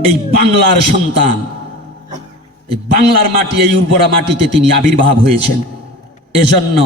এই বাংলার সন্তান, এই বাংলার মাটি, এই উর্বরা মাটিতে তিনি আবির্ভাব হয়েছেন। এজন্য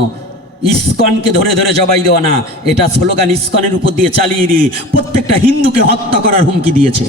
ইসকনকে ধরে ধরে জবাই দেওয়া না, এটা স্লোগান ইসকনের উপর দিয়ে চালিয়ে দিয়ে প্রত্যেকটা হিন্দুকে হত্যা করার হুমকি দিয়েছে।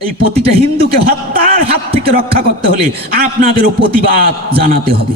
এই প্রতিটা হিন্দুকে হত্যার হাত থেকে রক্ষা করতে হলে আপনাদেরও প্রতিবাদ জানাতে হবে।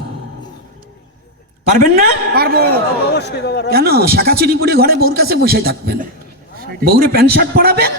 পারবেন না? কেন শাখা চুরি করে ঘরে বউর কাছে বসে থাকবেন? বউরে প্যান্ট শার্ট পরাবেন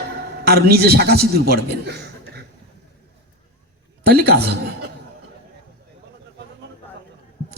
আর নিজে শাখা সিঁদুর পরবেন, তাহলে কাজ হবে।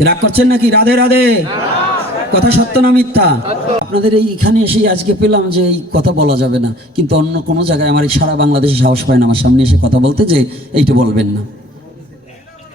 রাগ করছেন নাকি? রাধে রাধে। কথা সত্য না মিথ্যা? আপনাদের এইখানে এসে আজকে পেলাম যে এই কথা বলা যাবে না, কিন্তু অন্য কোনো জায়গায় আমার এই সারা বাংলাদেশে সাহস পায় না আমার সামনে এসে কথা বলতে যে এইটা বলবেন না।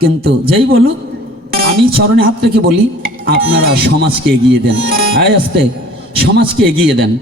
কিন্তু যেই বলুক, আমি চরণে হাত রেখে বলি, আপনারা সমাজকে এগিয়ে দেন, আস্তে সমাজকে এগিয়ে দেন।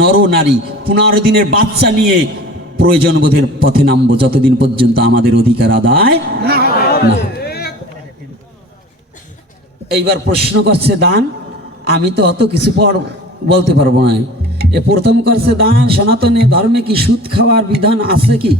নর নারী 15 দিনের বাচ্চা নিয়ে প্রয়োজন বোধের পথে নামবো, যতদিন পর্যন্ত আমাদের অধিকার আদায় না হবে। এইবার প্রশ্ন করছে দান, আমি তো অত কিছু পর বলতে পারবো না। এ প্রথম করছে দান, সনাতনে ধর্মে কি সুদ খাওয়ার বিধান আছে কি?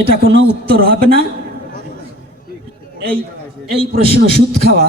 এটা কোনো উত্তর হবে না। এই প্রশ্ন সুদ খাওয়া,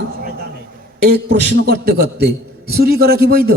এক প্রশ্ন করতে করতে চুরি করা কি বৈধ?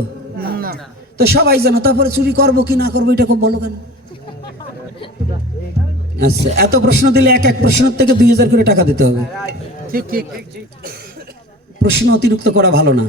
তো সবাই জানো, তারপরে চুরি করবো কি না করবো এটা খুব বলো কেন? আচ্ছা, এত প্রশ্ন দিলে এক এক প্রশ্নের থেকে 2000 করে টাকা দিতে হবে। প্রশ্ন অতিরিক্ত করা ভালো না।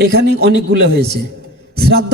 এখানে অনেকগুলো হয়েছে। শ্রাদ্ধ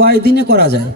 কয় দিনে করা যায়?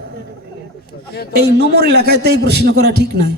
এই নম্বর এলাকায় তো এই প্রশ্ন করা ঠিক নয়।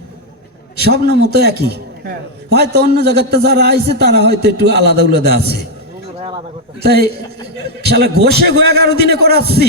সব নম্বর তো একই, হয়তো অন্য জায়গাতে যারা আইছে তারা হয়তো একটু আলাদা উলাদা আছে। তাই শালা ঘষে 11 দিনে করাচ্ছি,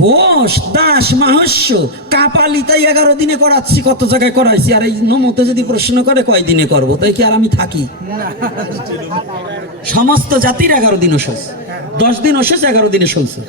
ঘোষ দাস মাহস্য কাপালি তাই 11 দিনে করাচ্ছি, কত জায়গায় করাইছি। আর এই নমতে যদি প্রশ্ন করে কয় দিনে করবো, তাই কি আর আমি থাকি? সমস্ত জাতির 11 দিন ওষুধ, 10 দিন ওষুধ, 11 দিনে চলছে।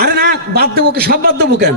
আরে না, বাদ দেবো কি? সব বাদ দেবো কেন?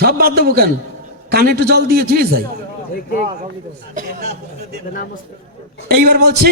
সব বাদ দেবো কেন? কানে একটু জল দিয়ে ধুয়ে যাই। এইবার বলছে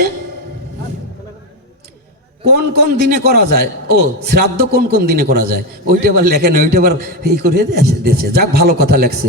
কোন কোন দিনে করা যায়। ও শ্রাদ্ধ কোন কোন দিনে করা যায়, ওইটা আবার লেখে না, ওইটা আবার এই করে দিয়েছে। যাক, ভালো কথা লেখছে।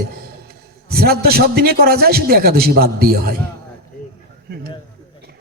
শ্রাদ্ধ সব দিনে করা যায়, শুধু একাদশী বাদ দিয়ে হয়।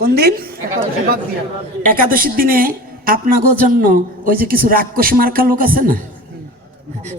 কোন দিন? একাদশীর দিনে আপনাদের জন্য ওই যে কিছু রাক্ষস মার্কা লোক আছে না,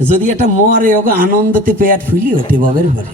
যদি এটা মরে ওকে আনন্দতে পেট ফুলি হতে বাবের পরে,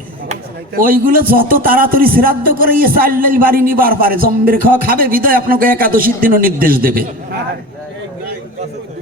ওইগুলো যত তাড়াতাড়ি শ্রাদ্ধ করে ইয়ে চাল ডাল বাড়ি নিবার পারে, জম্বের খাওয়া খাবে, বিদায় আপনাকে একাদশীর দিনও নির্দেশ দেবে,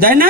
তাই না?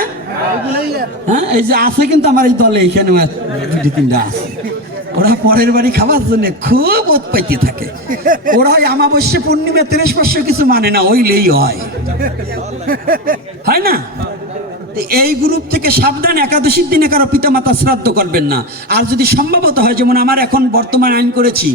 হ্যাঁ, এই যে আছে কিন্তু আমার এই দলে এখানে 2-3টা আছে, ওরা পরের বাড়ি খাবার জন্য খুব উৎপাইতে থাকে। ওরা ওই অমাবস্যা পূর্ণিমা 33 কিছু মানে না, ওইলেই হয় না? এই গ্রুপ থেকে সাবধান, একাদশীর দিনে কারো পিতামাতা শ্রাদ্ধ করবেন না। আর যদি সম্ভবত হয়, যেমন আমার এখন বর্তমান আইন করেছি,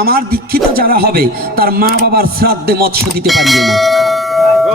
আমার দীক্ষিত যারা হবে তার মা বাবার শ্রাদ্ধে মৎস্য দিতে পারবে না।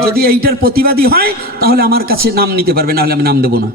যদি এইটার প্রতিবাদী হয় তাহলে আমার কাছে নাম নিতে পারবে, নাহলে আমি নাম দেবো না।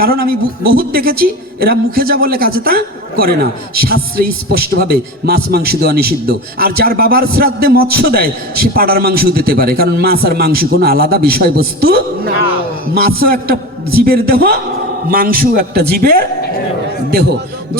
কারণ আমি বহুত দেখেছি, এরা মুখে যা বলে কাছে তা করে না। শাস্ত্রে স্পষ্টভাবে মাছ মাংস দেওয়া নিষিদ্ধ। আর যার বাবার শ্রাদ্ধে মৎস্য দেয় সে পাড়ার মাংস দিতে পারে, কারণ মাছ আর মাংস কোনো আলাদা বিষয়বস্তু না। মাছও একটা জীবের দেহ, মাংসও একটা জীবের দেহ।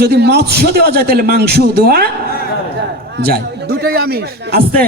যদি মৎস্য দেওয়া যায় তাহলে মাংস দেওয়া যায়, দুটোই আমিষ। আস্তে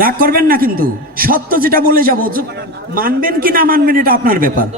রাগ করবেন না, কিন্তু সত্য যেটা বলে যাবো, মানবেন কি না মানবেন এটা আপনার ব্যাপার।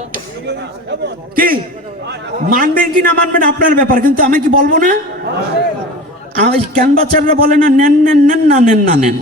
কি মানবেন কি না মানবেন আপনার ব্যাপার, কিন্তু আমি কি বলবো না? ক্যানবাচাররা বলে না নেন নেন নেন, না নেন না নেন।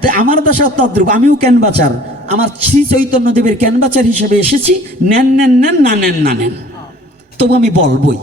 তাই আমার দশা তদ্রূপ, আমিও ক্যানবাচার, আমার শ্রী চৈতন্য দেবের ক্যানবাচার হিসেবে এসেছি। নেন নেন নেন, না নেন না নেন, তবু আমি বলবই।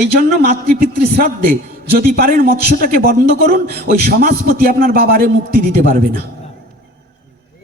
এই জন্য মাতৃপিতৃ শ্রাদ্ধে যদি পারেন মৎস্যটাকে বন্ধ করুন। ওই সমাজপতি আপনার বাবারে মুক্তি দিতে পারবে না,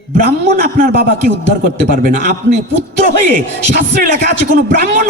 ব্রাহ্মণ আপনার বাবাকে উদ্ধার করতে পারবে না। আপনি পুত্র হয়ে, শাস্ত্রে লেখা আছে, কোনো ব্রাহ্মণ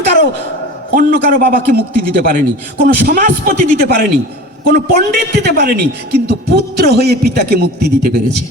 অন্য কারো বাবাকে মুক্তি দিতে পারেনি, কোনো সমাজপতি দিতে পারেনি, কোনো পণ্ডিত দিতে পারেনি, কিন্তু পুত্র হয়ে পিতাকে মুক্তি দিতে পেরেছে।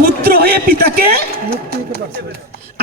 পুত্র হয়ে পিতাকে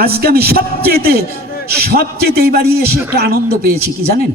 আজকে আমি সবচেয়ে এই বাড়ি এসে একটা আনন্দ পেয়েছি, কি জানেন?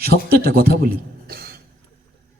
সত্য একটা কথা বলি,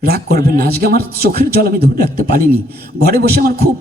রাগ করবেন না। আজকে আমার চোখের জল আমি ধরে রাখতে পারিনি, ঘরে বসে আমার খুব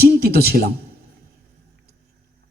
চিন্তিত ছিলাম।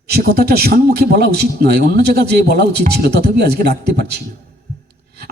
সে কথাটা সম্মুখে বলা উচিত নয়, অন্য জায়গায় যে বলা উচিত ছিল, তথাপি আজকে রাখতে পারছি না।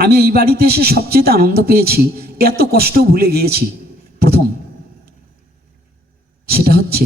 আমি এই বাড়িতে এসে সবচেয়ে আনন্দ পেয়েছি, এত কষ্ট ভুলে গিয়েছি। প্রথম সেটা হচ্ছে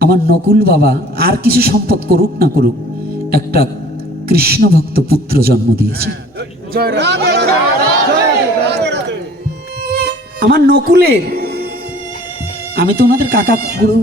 আমার নকুল বাবা আর কিছু সম্পদ করুক না করুক, একটা কৃষ্ণ ভক্ত পুত্র জন্ম দিয়েছে। আমার নকুলের, আমি তো ওনাদের কাকা গুরু,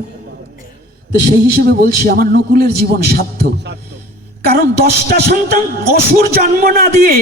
তো সেই হিসেবে বলছি আমার নকুলের জীবন সার্থক। কারণ 10টা সন্তান অসুর জন্ম না দিয়ে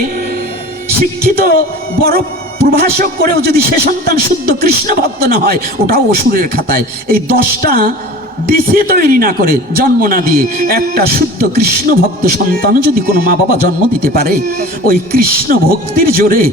শিক্ষিত বড় প্রভাষক করেও যদি সে সন্তান শুদ্ধ কৃষ্ণ ভক্ত না হয়, ওটাও অসুরের খাতায়। এই 10টা ডিসি তৈরি না করে, জন্ম না দিয়ে একটা শুদ্ধ কৃষ্ণ ভক্ত সন্তান যদি কোনো মা বাবা জন্ম দিতে পারে, ওই কৃষ্ণ ভক্তির জোরে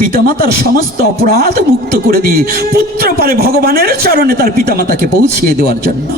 পিতামাতার সমস্ত অপরাধ মুক্ত করে দিয়ে পুত্র পারে ভগবানের চরণে তার পিতামাতাকে পৌঁছিয়ে দেওয়ার জন্য।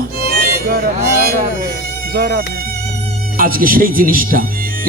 আজকে সেই জিনিসটা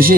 এসে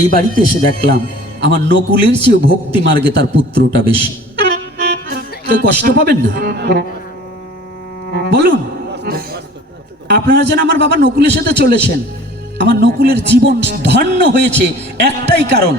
এই বাড়িতে এসে দেখলাম, আমার নকুলের চেয়েও ভক্তি মার্গে তার পুত্রটা বেশি। কেউ কষ্ট পাবেন না বলুন? আপনারা যেন আমার বাবা নকুলের সাথে চলেছেন, আমার নকুলের জীবন ধন্য হয়েছে একটাই কারণ,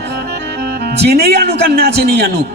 জেনেই আনুক আর না জেনেই আনুক,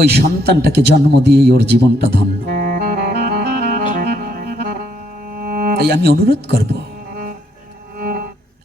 ওই সন্তানটাকে জন্ম দিয়েই ওর জীবনটা ধন্য। তাই আমি অনুরোধ করব,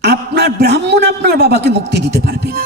আপনার ব্রাহ্মণ আপনার বাবাকে মুক্তি দিতে পারবে না,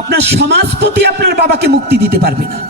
আপনার সমাজপতি আপনার বাবাকে মুক্তি দিতে পারবে না,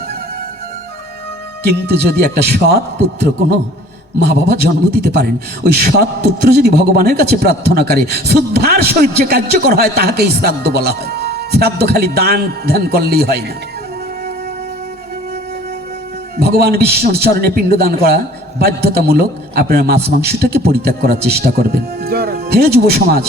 কিন্তু যদি একটা সৎ পুত্র কোনো মা বাবা জন্ম দিতে পারেন, ওই সৎ পুত্র যদি ভগবানের কাছে প্রার্থনা করে, শ্রদ্ধার সহিত যে কার্যকর হয় তাহাকেই শ্রাদ্ধ বলা হয়। শ্রাদ্ধ খালি দান ধ্যান করলেই হয় না। ভগবান বিষ্ণুর চরণে পিণ্ডদান করা বাধ্যতামূলক। আপনারা মাছ মাংসটাকে পরিত্যাগ করার চেষ্টা করবেন। হে যুব সমাজ,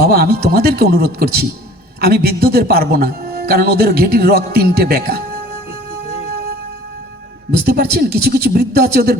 বাবা আমি তোমাদেরকে অনুরোধ করছি, আমি বৃদ্ধদের পারবো না, কারণ ওদের ঘেটির রক 3টে বেঁকা। বুঝতে পারছেন, কিছু কিছু বৃদ্ধ আছে ওদের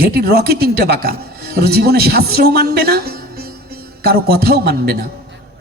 ঘেটির রকই 3টে বাঁকা। ওরা জীবনে শাস্ত্রও মানবে না, কারো কথাও মানবে না।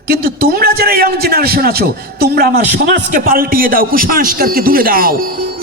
কিন্তু তোমরা যারা ইয়ং জেনারেশন আছো, তোমরা আমার সমাজকে পাল্টিয়ে দাও, কুসংস্কারকে দূরে দাও।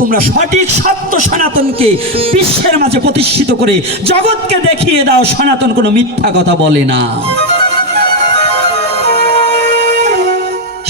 তোমরা সঠিক সত্য সনাতনকে বিশ্বের মাঝে প্রতিষ্ঠিত করে জগৎকে দেখিয়ে দাও সনাতন কোনো মিথ্যা কথা বলে না,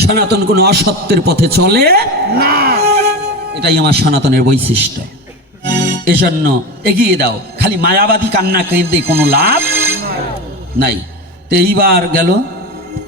সনাতন কোনো অসত্যের পথে চলে না। এটাই আমার সনাতনের বৈশিষ্ট্য। এজন্য এগিয়ে দাও। খালি মায়াবাদী কান্না কেঁদে কোনো লাভ নাই। তো এইবার গেল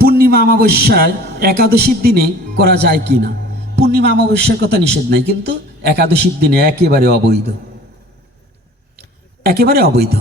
পূর্ণিমা অমাবস্যায় একাদশীর দিনে করা যায় কি না। পূর্ণিমা অমাবস্যার কথা নিষেধ নাই, কিন্তু একাদশীর দিনে একেবারে অবৈধ, একেবারে অবৈধ।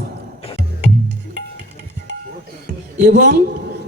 এবং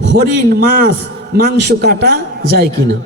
হরিণ মাছ মাংস কাটা যায় কিনা।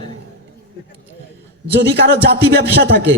যদি কারো জাতি ব্যবসা থাকে,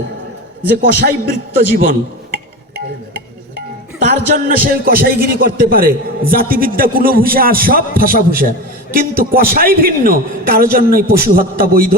যে কসাই বৃত্ত জীবন, তার জন্য সে কসাইগিরি করতে পারে, জাতিবিদ্যা কুলভূষা আর সব ভাষাভূষা, কিন্তু কসাই ভিন্ন, কারো জন্যই পশু হত্যা বৈধ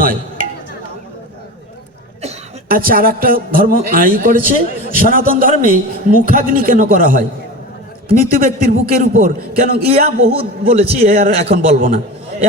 নয়। আচ্ছা, আর একটা ধর্ম আইন করেছে, সনাতন ধর্মে মুখাগ্নি কেন করা হয়? মৃত ব্যক্তির বুকের উপর কেন? ইয়া বহুত বলেছি, আর এখন বলবো না,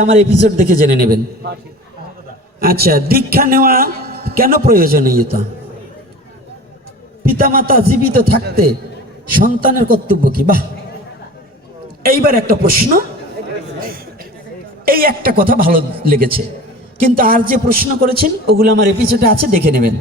আমার এপিসোড দেখে জেনে নেবেন। আচ্ছা, দীক্ষা নেওয়া কেন প্রয়োজনীয়তা? পিতামাতা জীবিত থাকতে সন্তানের কর্তব্য কি? বাহ, এইবার একটা প্রশ্ন, এই একটা কথা ভালো লেগেছে, কিন্তু আর যে প্রশ্ন করেছেন ওগুলো আমার এপিসোডে আছে, দেখে নেবেন।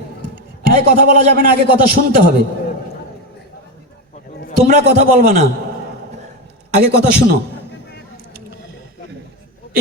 এই কথা বলা যাবে না, আগে কথা শুনতে হবে। তোমরা কথা বলবা না, আগে কথা শোনো।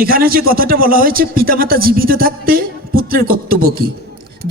এখানে যে কথাটা বলা হয়েছে, পিতামাতা জীবিত থাকতে পুত্রের কর্তব্য কি?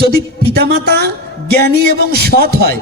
যদি পিতামাতা জ্ঞানী এবং সৎ হয়,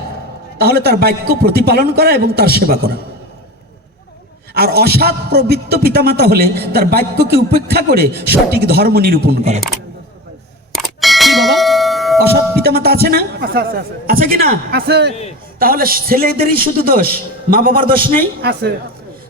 তাহলে তার বাক্য প্রতিপালন করা এবং তার সেবা করা। আর অসৎ প্রবৃত্ত পিতামাতা হলে তার বাক্যকে উপেক্ষা করে সঠিক ধর্ম নিরূপণ করা। কি বাবা, অসৎ পিতামাতা আছে না? আছে কি না? আছে। তাহলে ছেলেদেরই শুধু দোষ, মা বাবার দোষ নেই? আছে।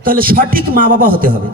তাহলে সঠিক মা বাবা হতে হবে।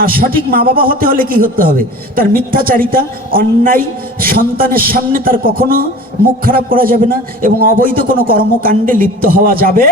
আর সঠিক মা বাবা হতে হলে কি হতে হবে? তার মিথ্যাচারিতা, অন্যায় সন্তানের সামনে তার কখনো মুখ খারাপ করা যাবে না, এবং অবৈধ কোনো কর্মকাণ্ডে লিপ্ত হওয়া যাবে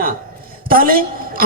না। তাহলে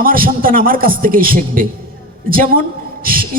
আমার সন্তান আমার কাছ থেকেই শিখবে। যেমন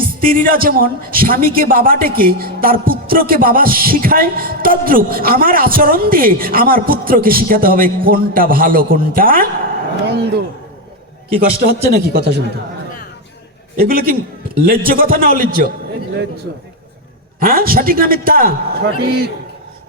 স্ত্রীরা যেমন স্বামীকে বাবা ডেকে তার পুত্রকে বাবা শিখায়, তদ্রূপ আমার আচরণ দিয়ে আমার পুত্রকে শিখাতে হবে কোনটা ভালো কোনটা মন্দ। কি কষ্ট হচ্ছে নাকি কথা শুনতে? এগুলো কি ন্যায্য কথা না অন্যায্য? হ্যাঁ, সঠিক না মিথ্যা? সঠিক।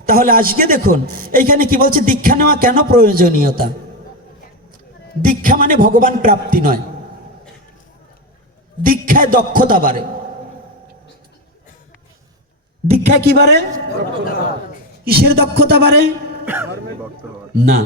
তাহলে আজকে দেখুন এইখানে কি বলছে, দীক্ষা নেওয়া কেন প্রয়োজনীয়তা। দীক্ষা মানে ভগবান প্রাপ্তি নয়, দীক্ষায় দক্ষতা বাড়ে। দীক্ষা কি বাড়ে? কিসের দক্ষতা বাড়ে? না,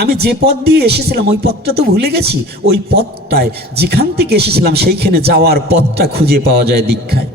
আমি যে পথ দিয়ে এসেছিলাম ওই পথটা তো ভুলে গেছি, ওই পথটায় যেখান থেকে এসেছিলাম সেইখানে যাওয়ার পথটা খুঁজে পাওয়া যায় দীক্ষায়।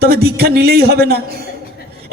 তবে দীক্ষা নিলেই হবে না।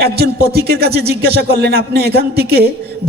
একজন পথিকের কাছে জিজ্ঞাসা করলেন, আপনি এখান থেকে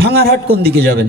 ভাঙারহাট কোন দিকে যাবেন?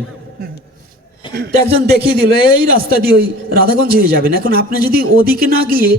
তো একজন দেখিয়ে দিল, এই রাস্তা দিয়ে ওই রাধাগঞ্জ হয়ে যাবেন। এখন আপনি যদি ওদিকে না গিয়ে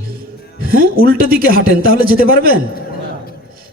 উল্টো দিকে হাঁটেন তাহলে যেতে পারবেন?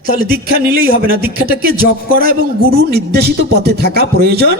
তাহলে দীক্ষা নিলেই হবে না, দীক্ষাটাকে জপ করা এবং গুরু নির্দেশিত পথে থাকা প্রয়োজন,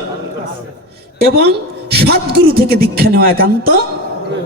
এবং সদ্গুরু থেকে দীক্ষা নেওয়া একান্ত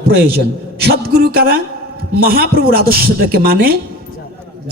প্রয়োজন। সদ্গুরু কারা? মহাপ্রভুর আদর্শটাকে মানে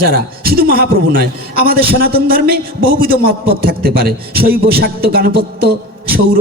যারা, শুধু মহাপ্রভু নয়, আমাদের সনাতন ধর্মে বহুবিধ মতপথ থাকতে পারে, শৈব, শাক্ত, গাণপত্য, সৌর,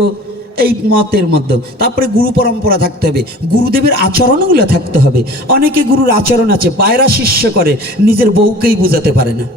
এই মতের মধ্যে। তারপরে গুরু পরম্পরা থাকতে হবে, গুরুদেবের আচরণগুলো থাকতে হবে। অনেকে গুরুর আচরণ আছে, পায়রা শিষ্য করে, নিজের বউকেই বুঝাতে পারে না।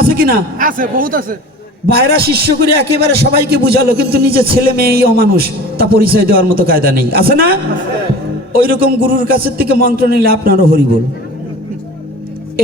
আছে কি না? আছে, বহুত আছে। বাইরা শিষ্য করে একেবারে সবাইকে বুঝালো, কিন্তু নিজের ছেলে মেয়েই অমানুষ, তা পরিচয় দেওয়ার মতো কায়দা নেই। আছে না? ওই রকম গুরুর কাছের থেকে মন্ত্র নিলে আপনারও হরি বল।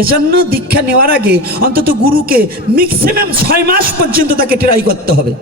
এজন্য দীক্ষা নেওয়ার আগে অন্তত গুরুকে ম্যাক্সিমাম 6 মাস পর্যন্ত তাকে ট্রাই করতে হবে,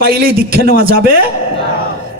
পাইলেই দীক্ষা নেওয়া যাবে।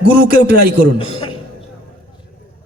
গুরুকেও ট্রাই করুন,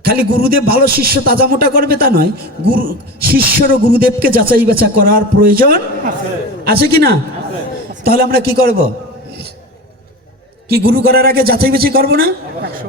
খালি গুরুদেব ভালো শিষ্য তাজা মোটা করবে তা নয়, গুরু শিষ্যরও গুরুদেবকে যাচাই বাছা করার প্রয়োজন আছে কি না? তাহলে আমরা কি করব? কি গুরু করার আগে যাচাই বাছাই করবো না?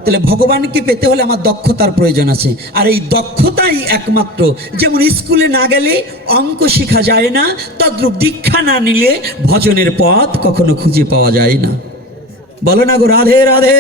তাহলে ভগবানকে পেতে হলে আমার দক্ষতার প্রয়োজন আছে, আর এই দক্ষতাই একমাত্র, যেমন স্কুলে না গেলে অঙ্ক শেখা যায় না, তদ্রূপ দীক্ষা না নিলে ভজনের পথ কখনো খুঁজে পাওয়া যায় না। বলো না গো রাধে রাধে।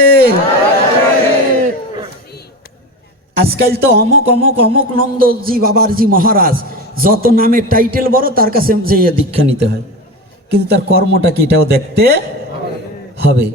আজকাল তো অমক অমক অমক নন্দজি বাবারজি মহারাজ, যত নামের টাইটেল বড় তার কাছে যে দীক্ষা নিতে হয়, কিন্তু তার কর্মটা কি এটাও দেখতে হবে।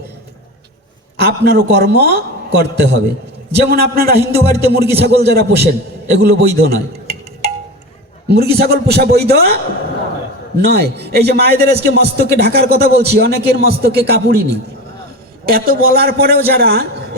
আপনারও কর্ম করতে হবে। যেমন আপনারা হিন্দু বাড়িতে মুরগি ছাগল যারা পোষেন, এগুলো বৈধ নয়। মুরগি ছাগল পোষা বৈধ নয়। এই যে মায়েদের আজকে মস্তকে ঢাকার কথা বলছি, অনেকের মস্তকে কাপড়ই নেই। এত বলার পরেও যারা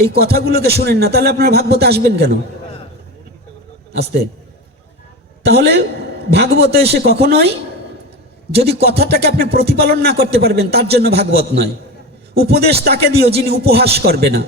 এই কথাগুলোকে শুনেন না, তাহলে আপনারা ভাগবতে আসবেন কেন? আসতে তাহলে ভাগবতে এসে কখনোই যদি কথাটাকে আপনি প্রতিপালন না করতে পারবেন, তার জন্য ভাগবত নয়। উপদেশ তাকে দিও যিনি উপহাস করবে না।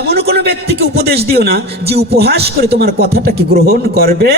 এমন কোনো ব্যক্তিকে উপদেশ দিও না যে উপহাস করে তোমার কথাটাকে গ্রহণ করবে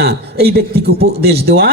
না। এই ব্যক্তিকে উপদেশ দেওয়া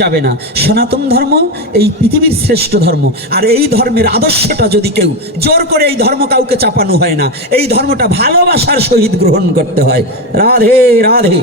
যাবে না। সনাতন ধর্ম এই পৃথিবীর শ্রেষ্ঠ ধর্ম, আর এই ধর্মের আদর্শটা যদি কেউ জোর করে, এই ধর্ম কাউকে চাপানো হয় না, এই ধর্মটা ভালোবাসার সহিত গ্রহণ করতে হয়। রাধে রাধে।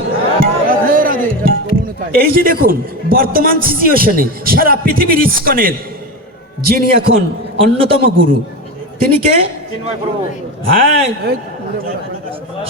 রাধে রাধে। এই যে দেখুন বর্তমান সিচুয়েশনে সারা পৃথিবীর ইস্কনের যিনি এখন অন্যতম গুরু, তিনি কে? হ্যাঁ,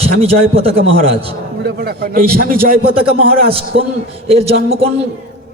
স্বামী জয় পতাকা মহারাজ। উল্টে পাল্টা কয় না। এই স্বামী জয় পতাকা মহারাজ কোন, এর জন্ম কোন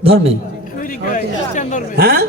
ধর্মে? হ্যাঁ,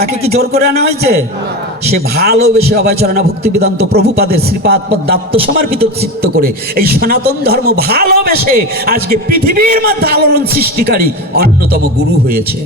তাকে কি জোর করে আনা হয়েছে? সে ভালোবেসে অভয়চরণা ভক্তি বেদান্ত প্রভুপাদের শ্রীপাদ পদাত্ম সমর্পিত চিত্ত করে এই সনাতন ধর্ম ভালোবেসে আজকে পৃথিবীর মধ্যে আলোড়ন সৃষ্টিকারী অন্যতম গুরু হয়েছে।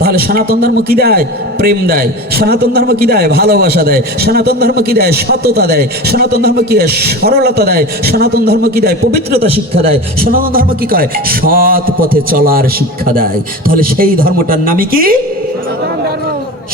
তাহলে সনাতন ধর্ম কি দেয়? প্রেম দেয়। সনাতন ধর্ম কি দেয়? ভালোবাসা দেয়। সনাতন ধর্ম কি দেয়? সততা দেয়। সনাতন ধর্ম কি দেয়? সরলতা দেয়। সনাতন ধর্ম কি দেয়? পবিত্রতা শিক্ষা দেয়। সনাতন ধর্ম কি কয়? সৎ পথে চলার শিক্ষা দেয়। তাহলে সেই ধর্মটার নামই কি?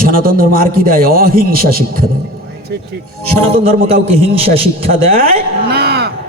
সনাতন ধর্ম। আর কি দেয়? অহিংসা শিক্ষা দেয়। ঠিক ঠিক সনাতন ধর্ম কাউকে হিংসা শিক্ষা দেয় না।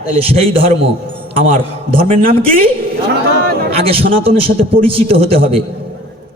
তাহলে সেই ধর্ম আমার ধর্মের নাম কি? আগে সনাতনের সাথে পরিচিত হতে হবে,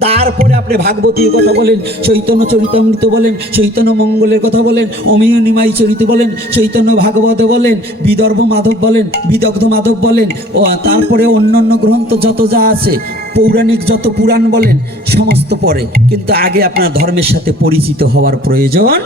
তারপরে আপনি ভাগবতীর কথা বলেন, চৈতন্য চরিতামৃত বলেন, চৈতন্য মঙ্গলের কথা বলেন, অমিয় নিমাই চরিত বলেন, চৈতন্য ভাগবত বলেন, বিদর্ভ মাধব বলেন, বিদগ্ধ মাধব বলেন, ও তারপরে অন্যান্য গ্রন্থ যত যা আছে, পৌরাণিক যত পুরাণ বলেন, সমস্ত পরে। কিন্তু আগে আপনার ধর্মের সাথে পরিচিত হওয়ার প্রয়োজন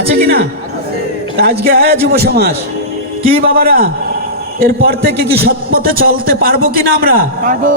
আছে কি না? আজকে যুব সমাজ কি বাবারা, এরপর থেকে কি সৎপথে চলতে পারবো কিনা? পারবো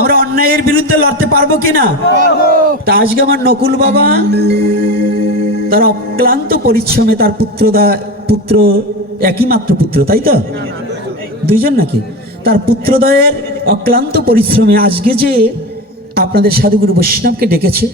আমরা অন্যায়ের বিরুদ্ধে লড়তে পারবো কিনা? পারবো। তা আজকে আমার নকুল বাবা তার অক্লান্ত পরিশ্রমে তার পুত্র একই মাত্র পুত্র, তাই তো? দুইজন নাকি? তার পুত্রদয়ের অক্লান্ত পরিশ্রমে আজকে যে আপনাদের সাধুগুরু বৈষ্ণবকে ডেকেছে,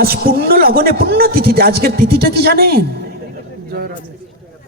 আজ পুণ্য লগনে পুণ্য তিথিতে, আজকের তিথিটা কি জানেন? জয় রাধে।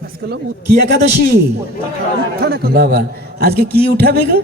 আজকাল কি একাদশী? উত্থান বাবা আজকে কি উঠাবে গো?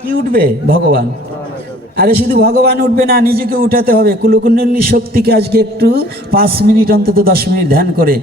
কি উঠবে? ভগবান। আরে শুধু ভগবান উঠবে না, নিজেকে উঠাতে হবে। কুলকুণ্ডলিনী শক্তিকে আজকে একটু 5 মিনিট অন্তত 10 মিনিট ধ্যান করে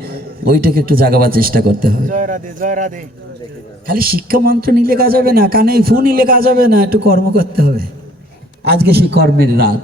ওইটাকে একটু জাগাবার চেষ্টা করতে হবে। জয় রাধে জয় রাধে। খালি শিক্ষা মন্ত্র নিলে কাজ হবে না, কানে ফু নিলে কাজ হবে না, একটু কর্ম করতে হবে। আজকে সেই কর্মের রাত।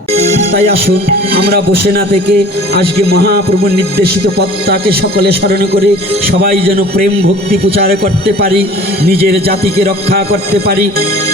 তাই আসুন আমরা বসে না থেকে আজকে মহাপ্রভুর নির্দেশিত পথটাকে সকলে স্মরণ করে সবাই যেন প্রেম ভক্তি প্রচার করতে পারি, নিজের জাতিকে রক্ষা করতে পারি,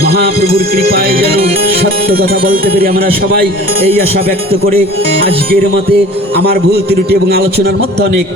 মহাপ্রভুর কৃপায় যেন সত্য কথা বলতে পারি আমরা সবাই, এই আশা ব্যক্ত করে আজকের মতে আমার ভুল ত্রুটি এবং আলোচনার মধ্যে অনেক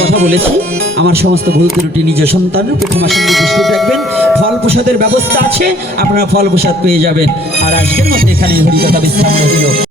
কথা বলেছি, আমার সমস্ত ভুল ত্রুটি নিজ সন্তানের ক্ষমার সঙ্গে দৃষ্টি রাখবেন। ফল প্রসাদের ব্যবস্থা আছে, আপনারা ফল প্রসাদ পেয়ে যাবেন। আর আজকের মধ্যে এখানে হরিকথা বিশ্রাম রইল।